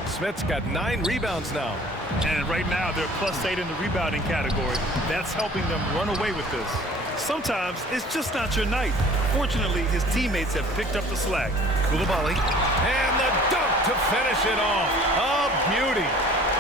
Smith's got 9 rebounds now. And right now, they're +8 in the rebounding category. That's helping them run away with this. Sometimes it's just not your night. Fortunately, his teammates have picked up the slack. Koulibaly. And the dunk to finish it off. A beauty.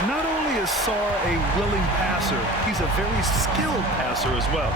Not only is Sarr a willing passer, he's a very skilled passer as well.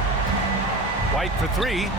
White for 3.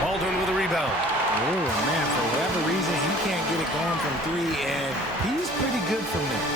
Baldwin with a rebound. Oh, man, for whatever reason, he can't get it going from 3, and he's pretty good from there.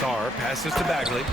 Sarr passes to Bagley.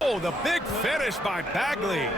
Oh, the big finish by Bagley.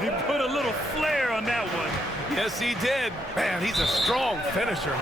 He put a little flair on that one. Yes, he did. Man, he's a strong finisher.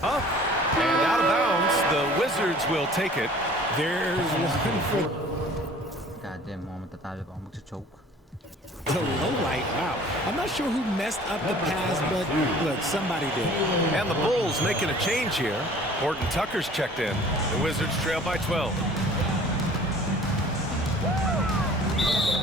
Huh? And out of bounds, the Wizards will take it. There's one for Goddamn moment that I almost to choke. the low light. Wow. I'm not sure who messed up the pass, but look, somebody did. And the Bulls making a change here. Horton Tucker's checked in. The Wizards trail by 12.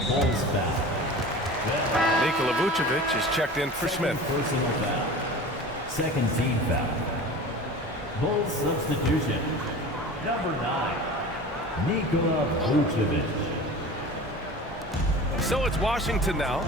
Bulls foul. Nikola Vucevic is checked in for Smith. Personal foul. Second team foul. Bulls substitution. Number 9, Nikola Vucevic. So it's Washington now.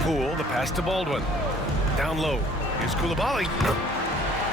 Poole, the pass to Baldwin. Down low. Here's Koulibaly.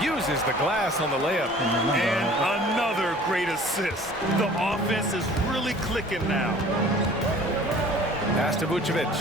Uses the glass on the layup. And another great assist. The offense is really clicking now. Pass to Vucevic.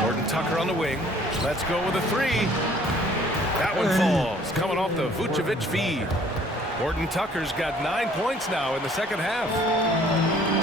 Horton Tucker on the wing. Let's go with a 3. That one falls. Coming off the Vucevic feed. Horton Tucker's got 9 points now in the second half.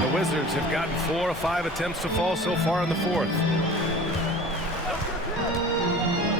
The Wizards have gotten 4 of 5 attempts to fall so far in the fourth.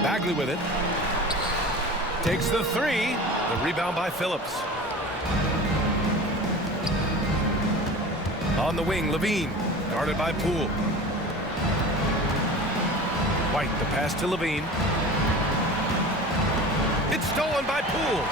Bagley with it. Takes the 3. The rebound by Phillips. On the wing, Levine. Guarded by Poole. White, the pass to Levine. It's stolen by Poole.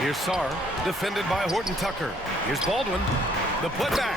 Here's Sarr, defended by Horton Tucker. Here's Baldwin, the putback.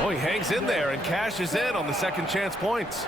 Oh, he hangs in there and cashes in on the second chance points.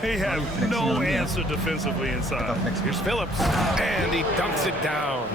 They have no answer defensively inside. Here's Phillips, and he dunks it down.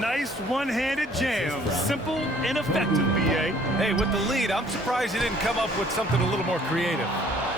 Nice one-handed jam. Simple and effective, B.A. Hey, with the lead, I'm surprised he didn't come up with something a little more creative.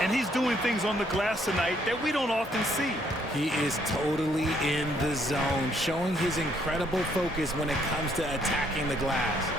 And he's doing things on the glass tonight that we don't often see. He is totally in the zone, showing his incredible focus when it comes to attacking the glass.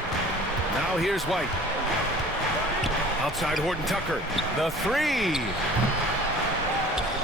Now here's White. Outside Horton Tucker. The 3.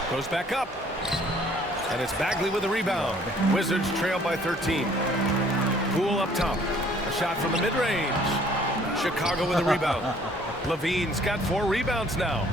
Goes back up. And it's Bagley with the rebound. Wizards trail by 13. Poole up top. A shot from the mid-range. Chicago with the rebound. Levine's got 4 rebounds now.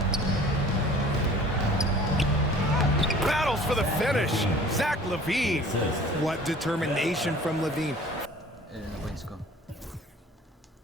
Battles for the finish. Zach Levine. What determination from Levine.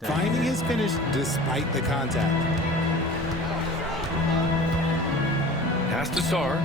Finding his finish despite the contact. Pass to Sarr.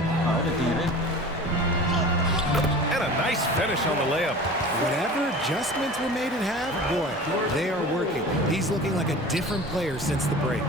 And a nice finish on the layup. Whatever adjustments were made at half, boy, they are working. He's looking like a different player since the break.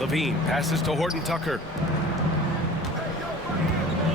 Levine passes to Horton Tucker.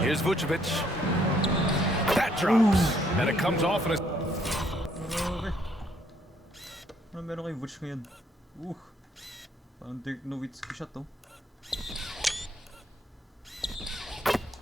Here's Vucevic. That drops. And it comes off in a... Meron kay Vuce ngayon. Parang Dirk Nowitzki shot to.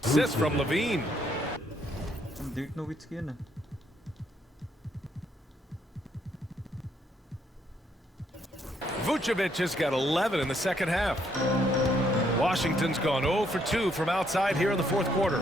Assist from Levine. Dirk Nowitzki yan ah. Vucevic has got 11 in the second half. Washington's gone 0 for 2 from outside here in the fourth quarter.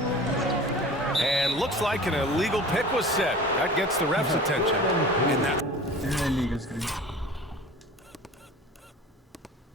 And looks like an illegal pick was set. That gets the ref's attention. And that Illegal screen.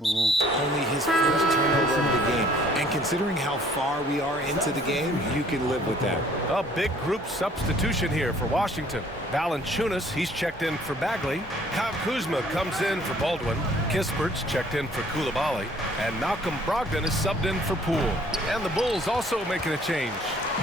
only his first turnover of the game. And considering how far we are into the game, you can live with that. A big group substitution here for Washington. Valanciunas, he's checked in for Bagley. Kyle Kuzma comes in for Baldwin. Kispert's checked in for Koulibaly. And Malcolm Brogdon is subbed in for Poole. And the Bulls also making a change.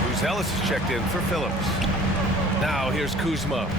Bruce Ellis is checked in for Phillips. Now here's Kuzma.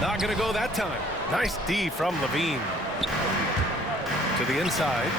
Not going to go that time. Nice D from Levine. To the inside.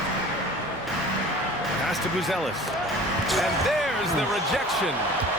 Pass to Buzelis. And there's the rejection.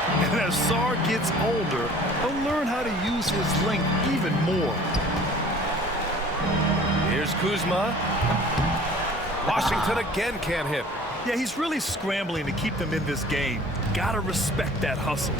And as Sarr gets older, he'll learn how to use his length even more. Here's Kuzma. Washington again can't hit. Yeah, he's really scrambling to keep them in this game. Gotta respect that hustle.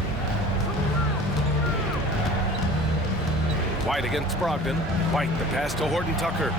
White against Brogdon. White, the pass to Horton Tucker.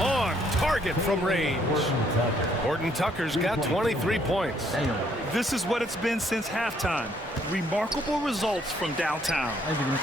On target from range. Horton Tucker's got 23 points. This is what it's been since halftime. Remarkable results from downtown.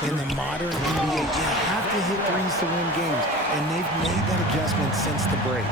In the modern NBA, you have to hit threes to win games, and they've made that adjustment since the break.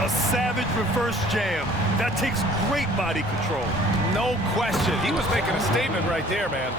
A savage reverse jam. That takes great body control. No question. He was making a statement right there, man.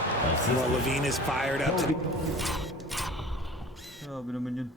Well, Levine is fired up. Grabe naman yun.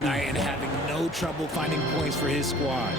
And having no trouble finding points for his squad.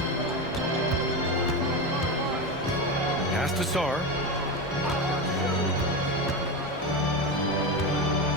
Pass to Sarr.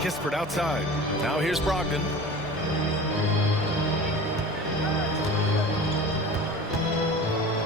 Kispert outside. Now here's Brogdon.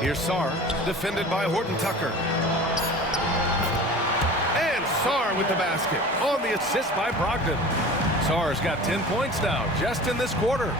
Here's Sarr, defended by Horton Tucker. And Sarr with the basket on the assist by Brogdon. Sarr's got 10 points now, just in this quarter.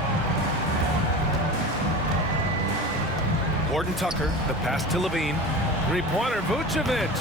Horton Tucker, the pass to Levine. Three-pointer, Vucevic.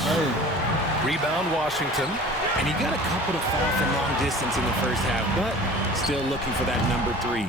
Rebound, Washington. And he got a couple to fall from long distance in the first half, but still looking for that number 3.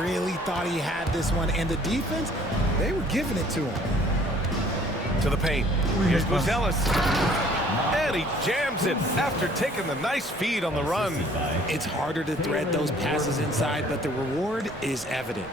Really thought he had this one, and the defense, they were giving it to him. To the paint. Here's Buzelis. And he jams it after taking the nice feed on the run. It's harder to thread those passes inside, but the reward is evident.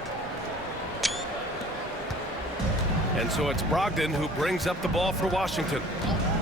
And so it's Brogdon who brings up the ball for Washington.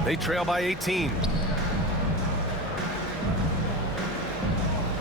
They trail by 18.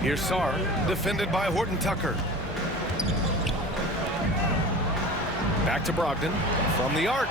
Here's Sarr, defended by Horton Tucker. Back to Brogdon from the arc.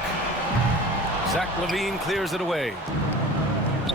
Zach LaVine clears it away.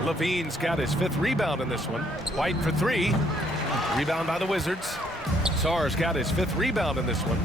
LaVine's got his 5th rebound in this one. White for 3. Rebound by the Wizards. Sarr's got his 5th rebound in this one.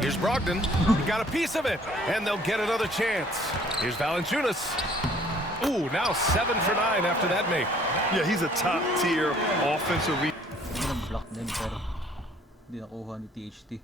Here's Brogdon. He got a piece of it, and they'll get another chance. Here's Valanciunas. Ooh, now 7 for 9 after that make. Yeah, he's a top-tier offensive block din pero hindi nakuha ni THT.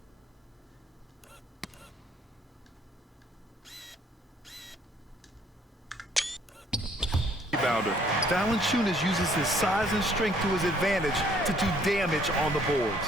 rebounder. Valanciunas uses his size and strength to his advantage to do damage on the boards.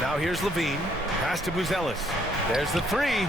Now here's Levine. Pass to Buzelis. There's the 3.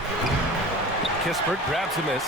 Kispert grabs a miss.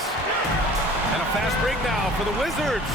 And a fast break now for the Wizards.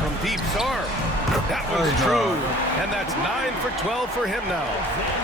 From deep, Sarr. That was true. And that's 9 for 12 for him now.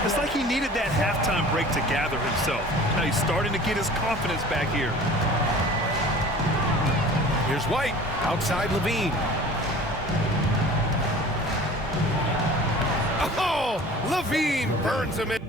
It's like he needed that halftime break to gather himself. Now he's starting to get his confidence back here. Here's White. Outside Levine. Oh! Levine burns him in.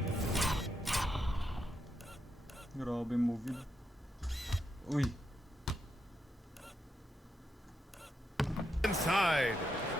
Grabe move yun. Uy. Inside.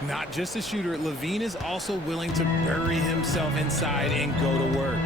Not just a shooter, Levine is also willing to bury himself inside and go to work.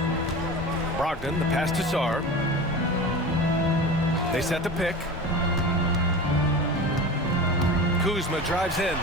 Brogdon, the pass to Sarr. They set the pick. Kuzma drives in.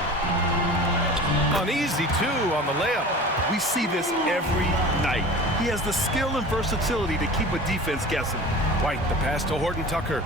An easy 2 on the layup. We see this every night. He has the skill and versatility to keep a defense guessing. White, the pass to Horton Tucker.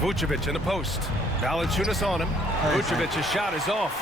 Vucevic in the post. Valanciunas on him. Vucevic's shot is off.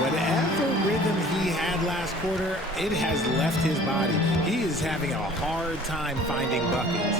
Whatever rhythm he had last quarter, it has left his body. He is having a hard time finding buckets.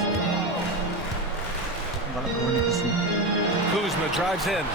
Kuzma drives in.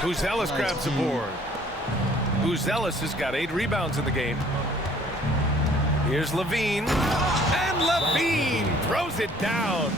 Buzelis grabs the board. Buzelis has got 8 rebounds in the game. Here's Levine. And Levine throws it down.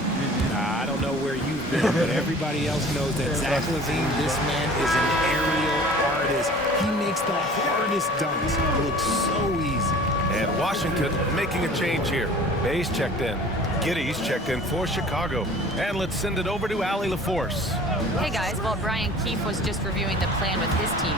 I don't know where you've been, but everybody else knows that Zach LaVine, this man is an aerial artist. He makes the hardest dunks look so easy. And Washington making a change here. Bay's checked in. Giddy's checked in for Chicago. And let's send it over to Allie LaForce. Hey guys, while Brian Keefe was just reviewing the plan with his team,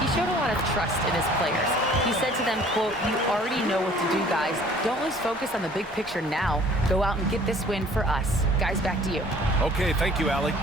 he showed a lot of trust in his players. He said to them, quote, "You already know what to do, guys. Don't lose focus on the big picture now. Go out and get this win for us." Guys, back to you. Okay, thank you, Allie.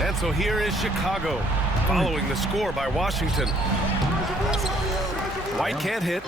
And so here is Chicago, following the score by Washington. White can't hit.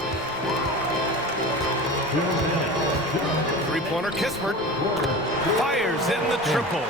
Three-pointer, Kispert. Fires in the triple.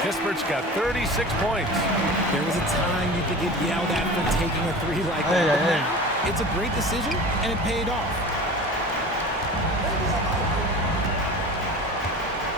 Kispert's got 36 points. There was a time you could get yelled at for taking a three like that. But now, it's a great decision, and it paid off.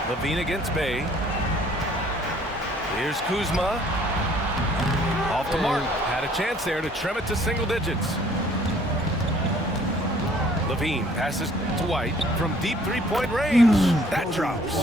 LaVine against Bay. Here's Kuzma. Off the mark. Had a chance there to trim it to single digits. LaVine passes to White from deep three-point range. That drops.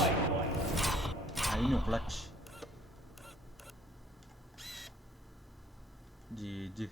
Ayun yung clutch. GG.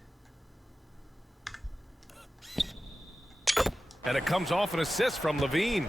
And it comes off an assist from LaVine.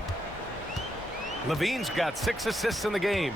LaVine's got 6 assists in the game.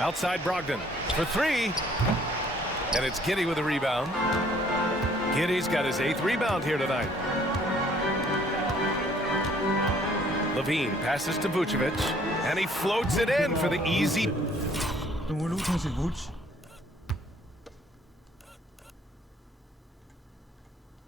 Outside Brogdon for 3. And it's Giddey with a rebound. Giddey's got his 8th rebound here tonight. LaVine passes to Vucevic, and he floats it in for the easy. Tumulutong si Vuce.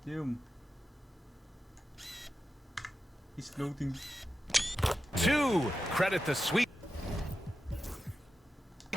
Damn. He's floating. 2. Credit the sweet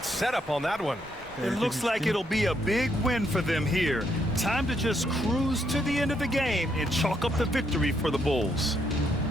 setup on that one. It looks like it'll be a big win for them here. Time to just cruise to the end of the game and chalk up the victory for the Bulls.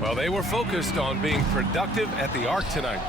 Well, they were focused on being productive at the arc tonight.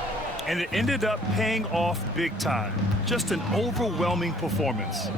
And it ended up paying off big time. Just an overwhelming performance.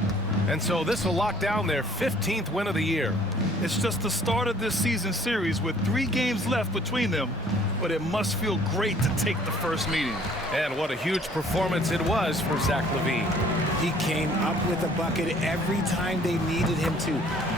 And so this will lock down their 15th win of the year. It's just the start of this season series with 3 games left between them, but it must feel great to take the first meeting. And what a huge performance it was for Zach LaVine. He came up with a bucket every time they needed him to.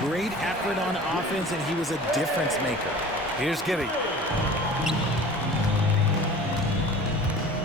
Great effort on offense, and he was a difference maker. Here's Giddey.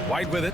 White with it.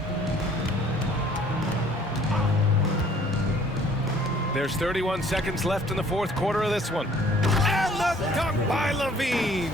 There's 31 seconds left in the 4th quarter of this one. And the dunk by LaVine.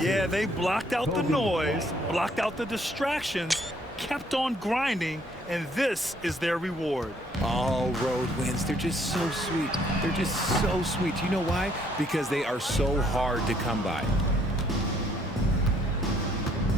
Yeah, they blocked out the noise, blocked out the distractions, kept on grinding, and this is their reward. All road wins. They're just so sweet. They're just so sweet. You know why? Because they are so hard to come by.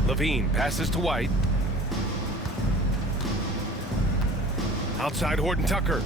LaVine passes to White. Outside Horton Tucker.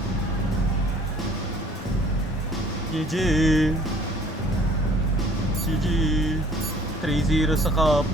GG. GG. 3-0 sa cup.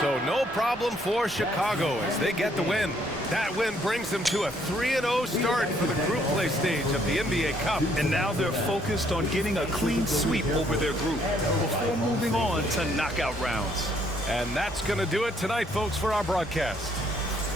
So no problem for Chicago as they get the win. That win brings them to a 3-0 start for the group play stage of the NBA Cup. And now they're focused on getting a clean sweep over their group before moving on to knockout rounds. And that's going to do it tonight, folks, for our broadcast.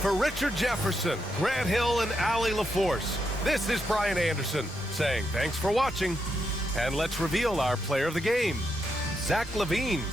For Richard Jefferson, Grant Hill, and Allie LaForce, this is Brian Anderson saying thanks for watching. And let's reveal our player of the game, Zach LaVine.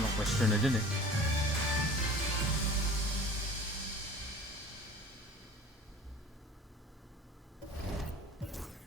No question na dyan eh.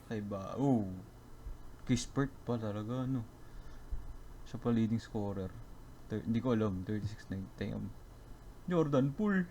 Ay ba? Oh. Kispert pa talaga, ano. Siya pa leading scorer. Hindi ko alam. 36-9. Jordan Poole.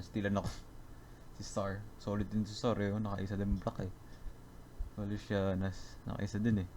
Nastilan ako. Si Star. Solid din si Star eh. Nakaisa din block eh. Valencianas. Nakaisa din eh.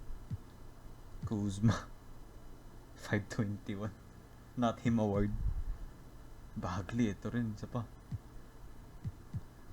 Kuzma. 521. Not him award. Bagley. Ito rin. Isa pa.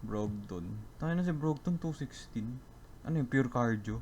Brogdon. Tayo na si Brogdon 216. Ano yung pure cardio?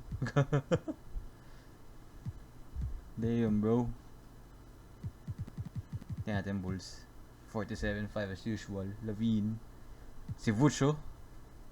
Damn bro. Tingnan natin Bulls. 47-5 as usual. LaVine. Si Vuce oh.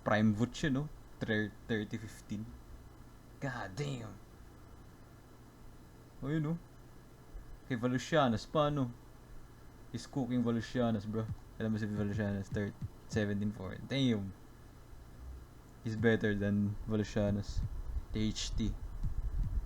Prime Vuce no. 30-15. God damn. O yun, oh. Kay Volusianos, paano? He's cooking Volusianos, bro. Alam mo si Volusianos, 17-4. Damn. He's better than Volusianos. THT.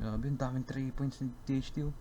Grabe, ang daming 3 points ni THT, oh.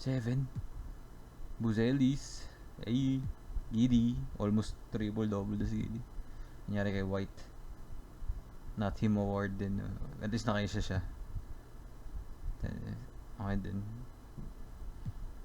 7. Buzelis. Ay, Giddy. Almost triple-double na si Giddy. Nangyari kay White. Not him award din. At least nakaisa siya. Okay din.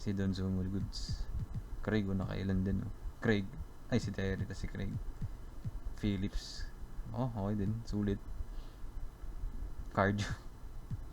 Si Don Sumul Goods. Craig, nakailan din. Craig. Ay, si Terry. Si Craig. Phillips. Okay din. Sulit. Cardio.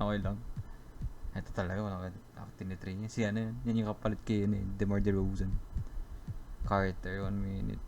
Okay lang. Ito talaga. Walang tinitry niya. Si ano yan. Yan yung kapalit kay DeMar DeRozan. Carter. 1 minute.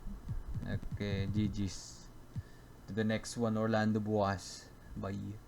Okay. GG's. To the next one. Orlando bukas. Bye.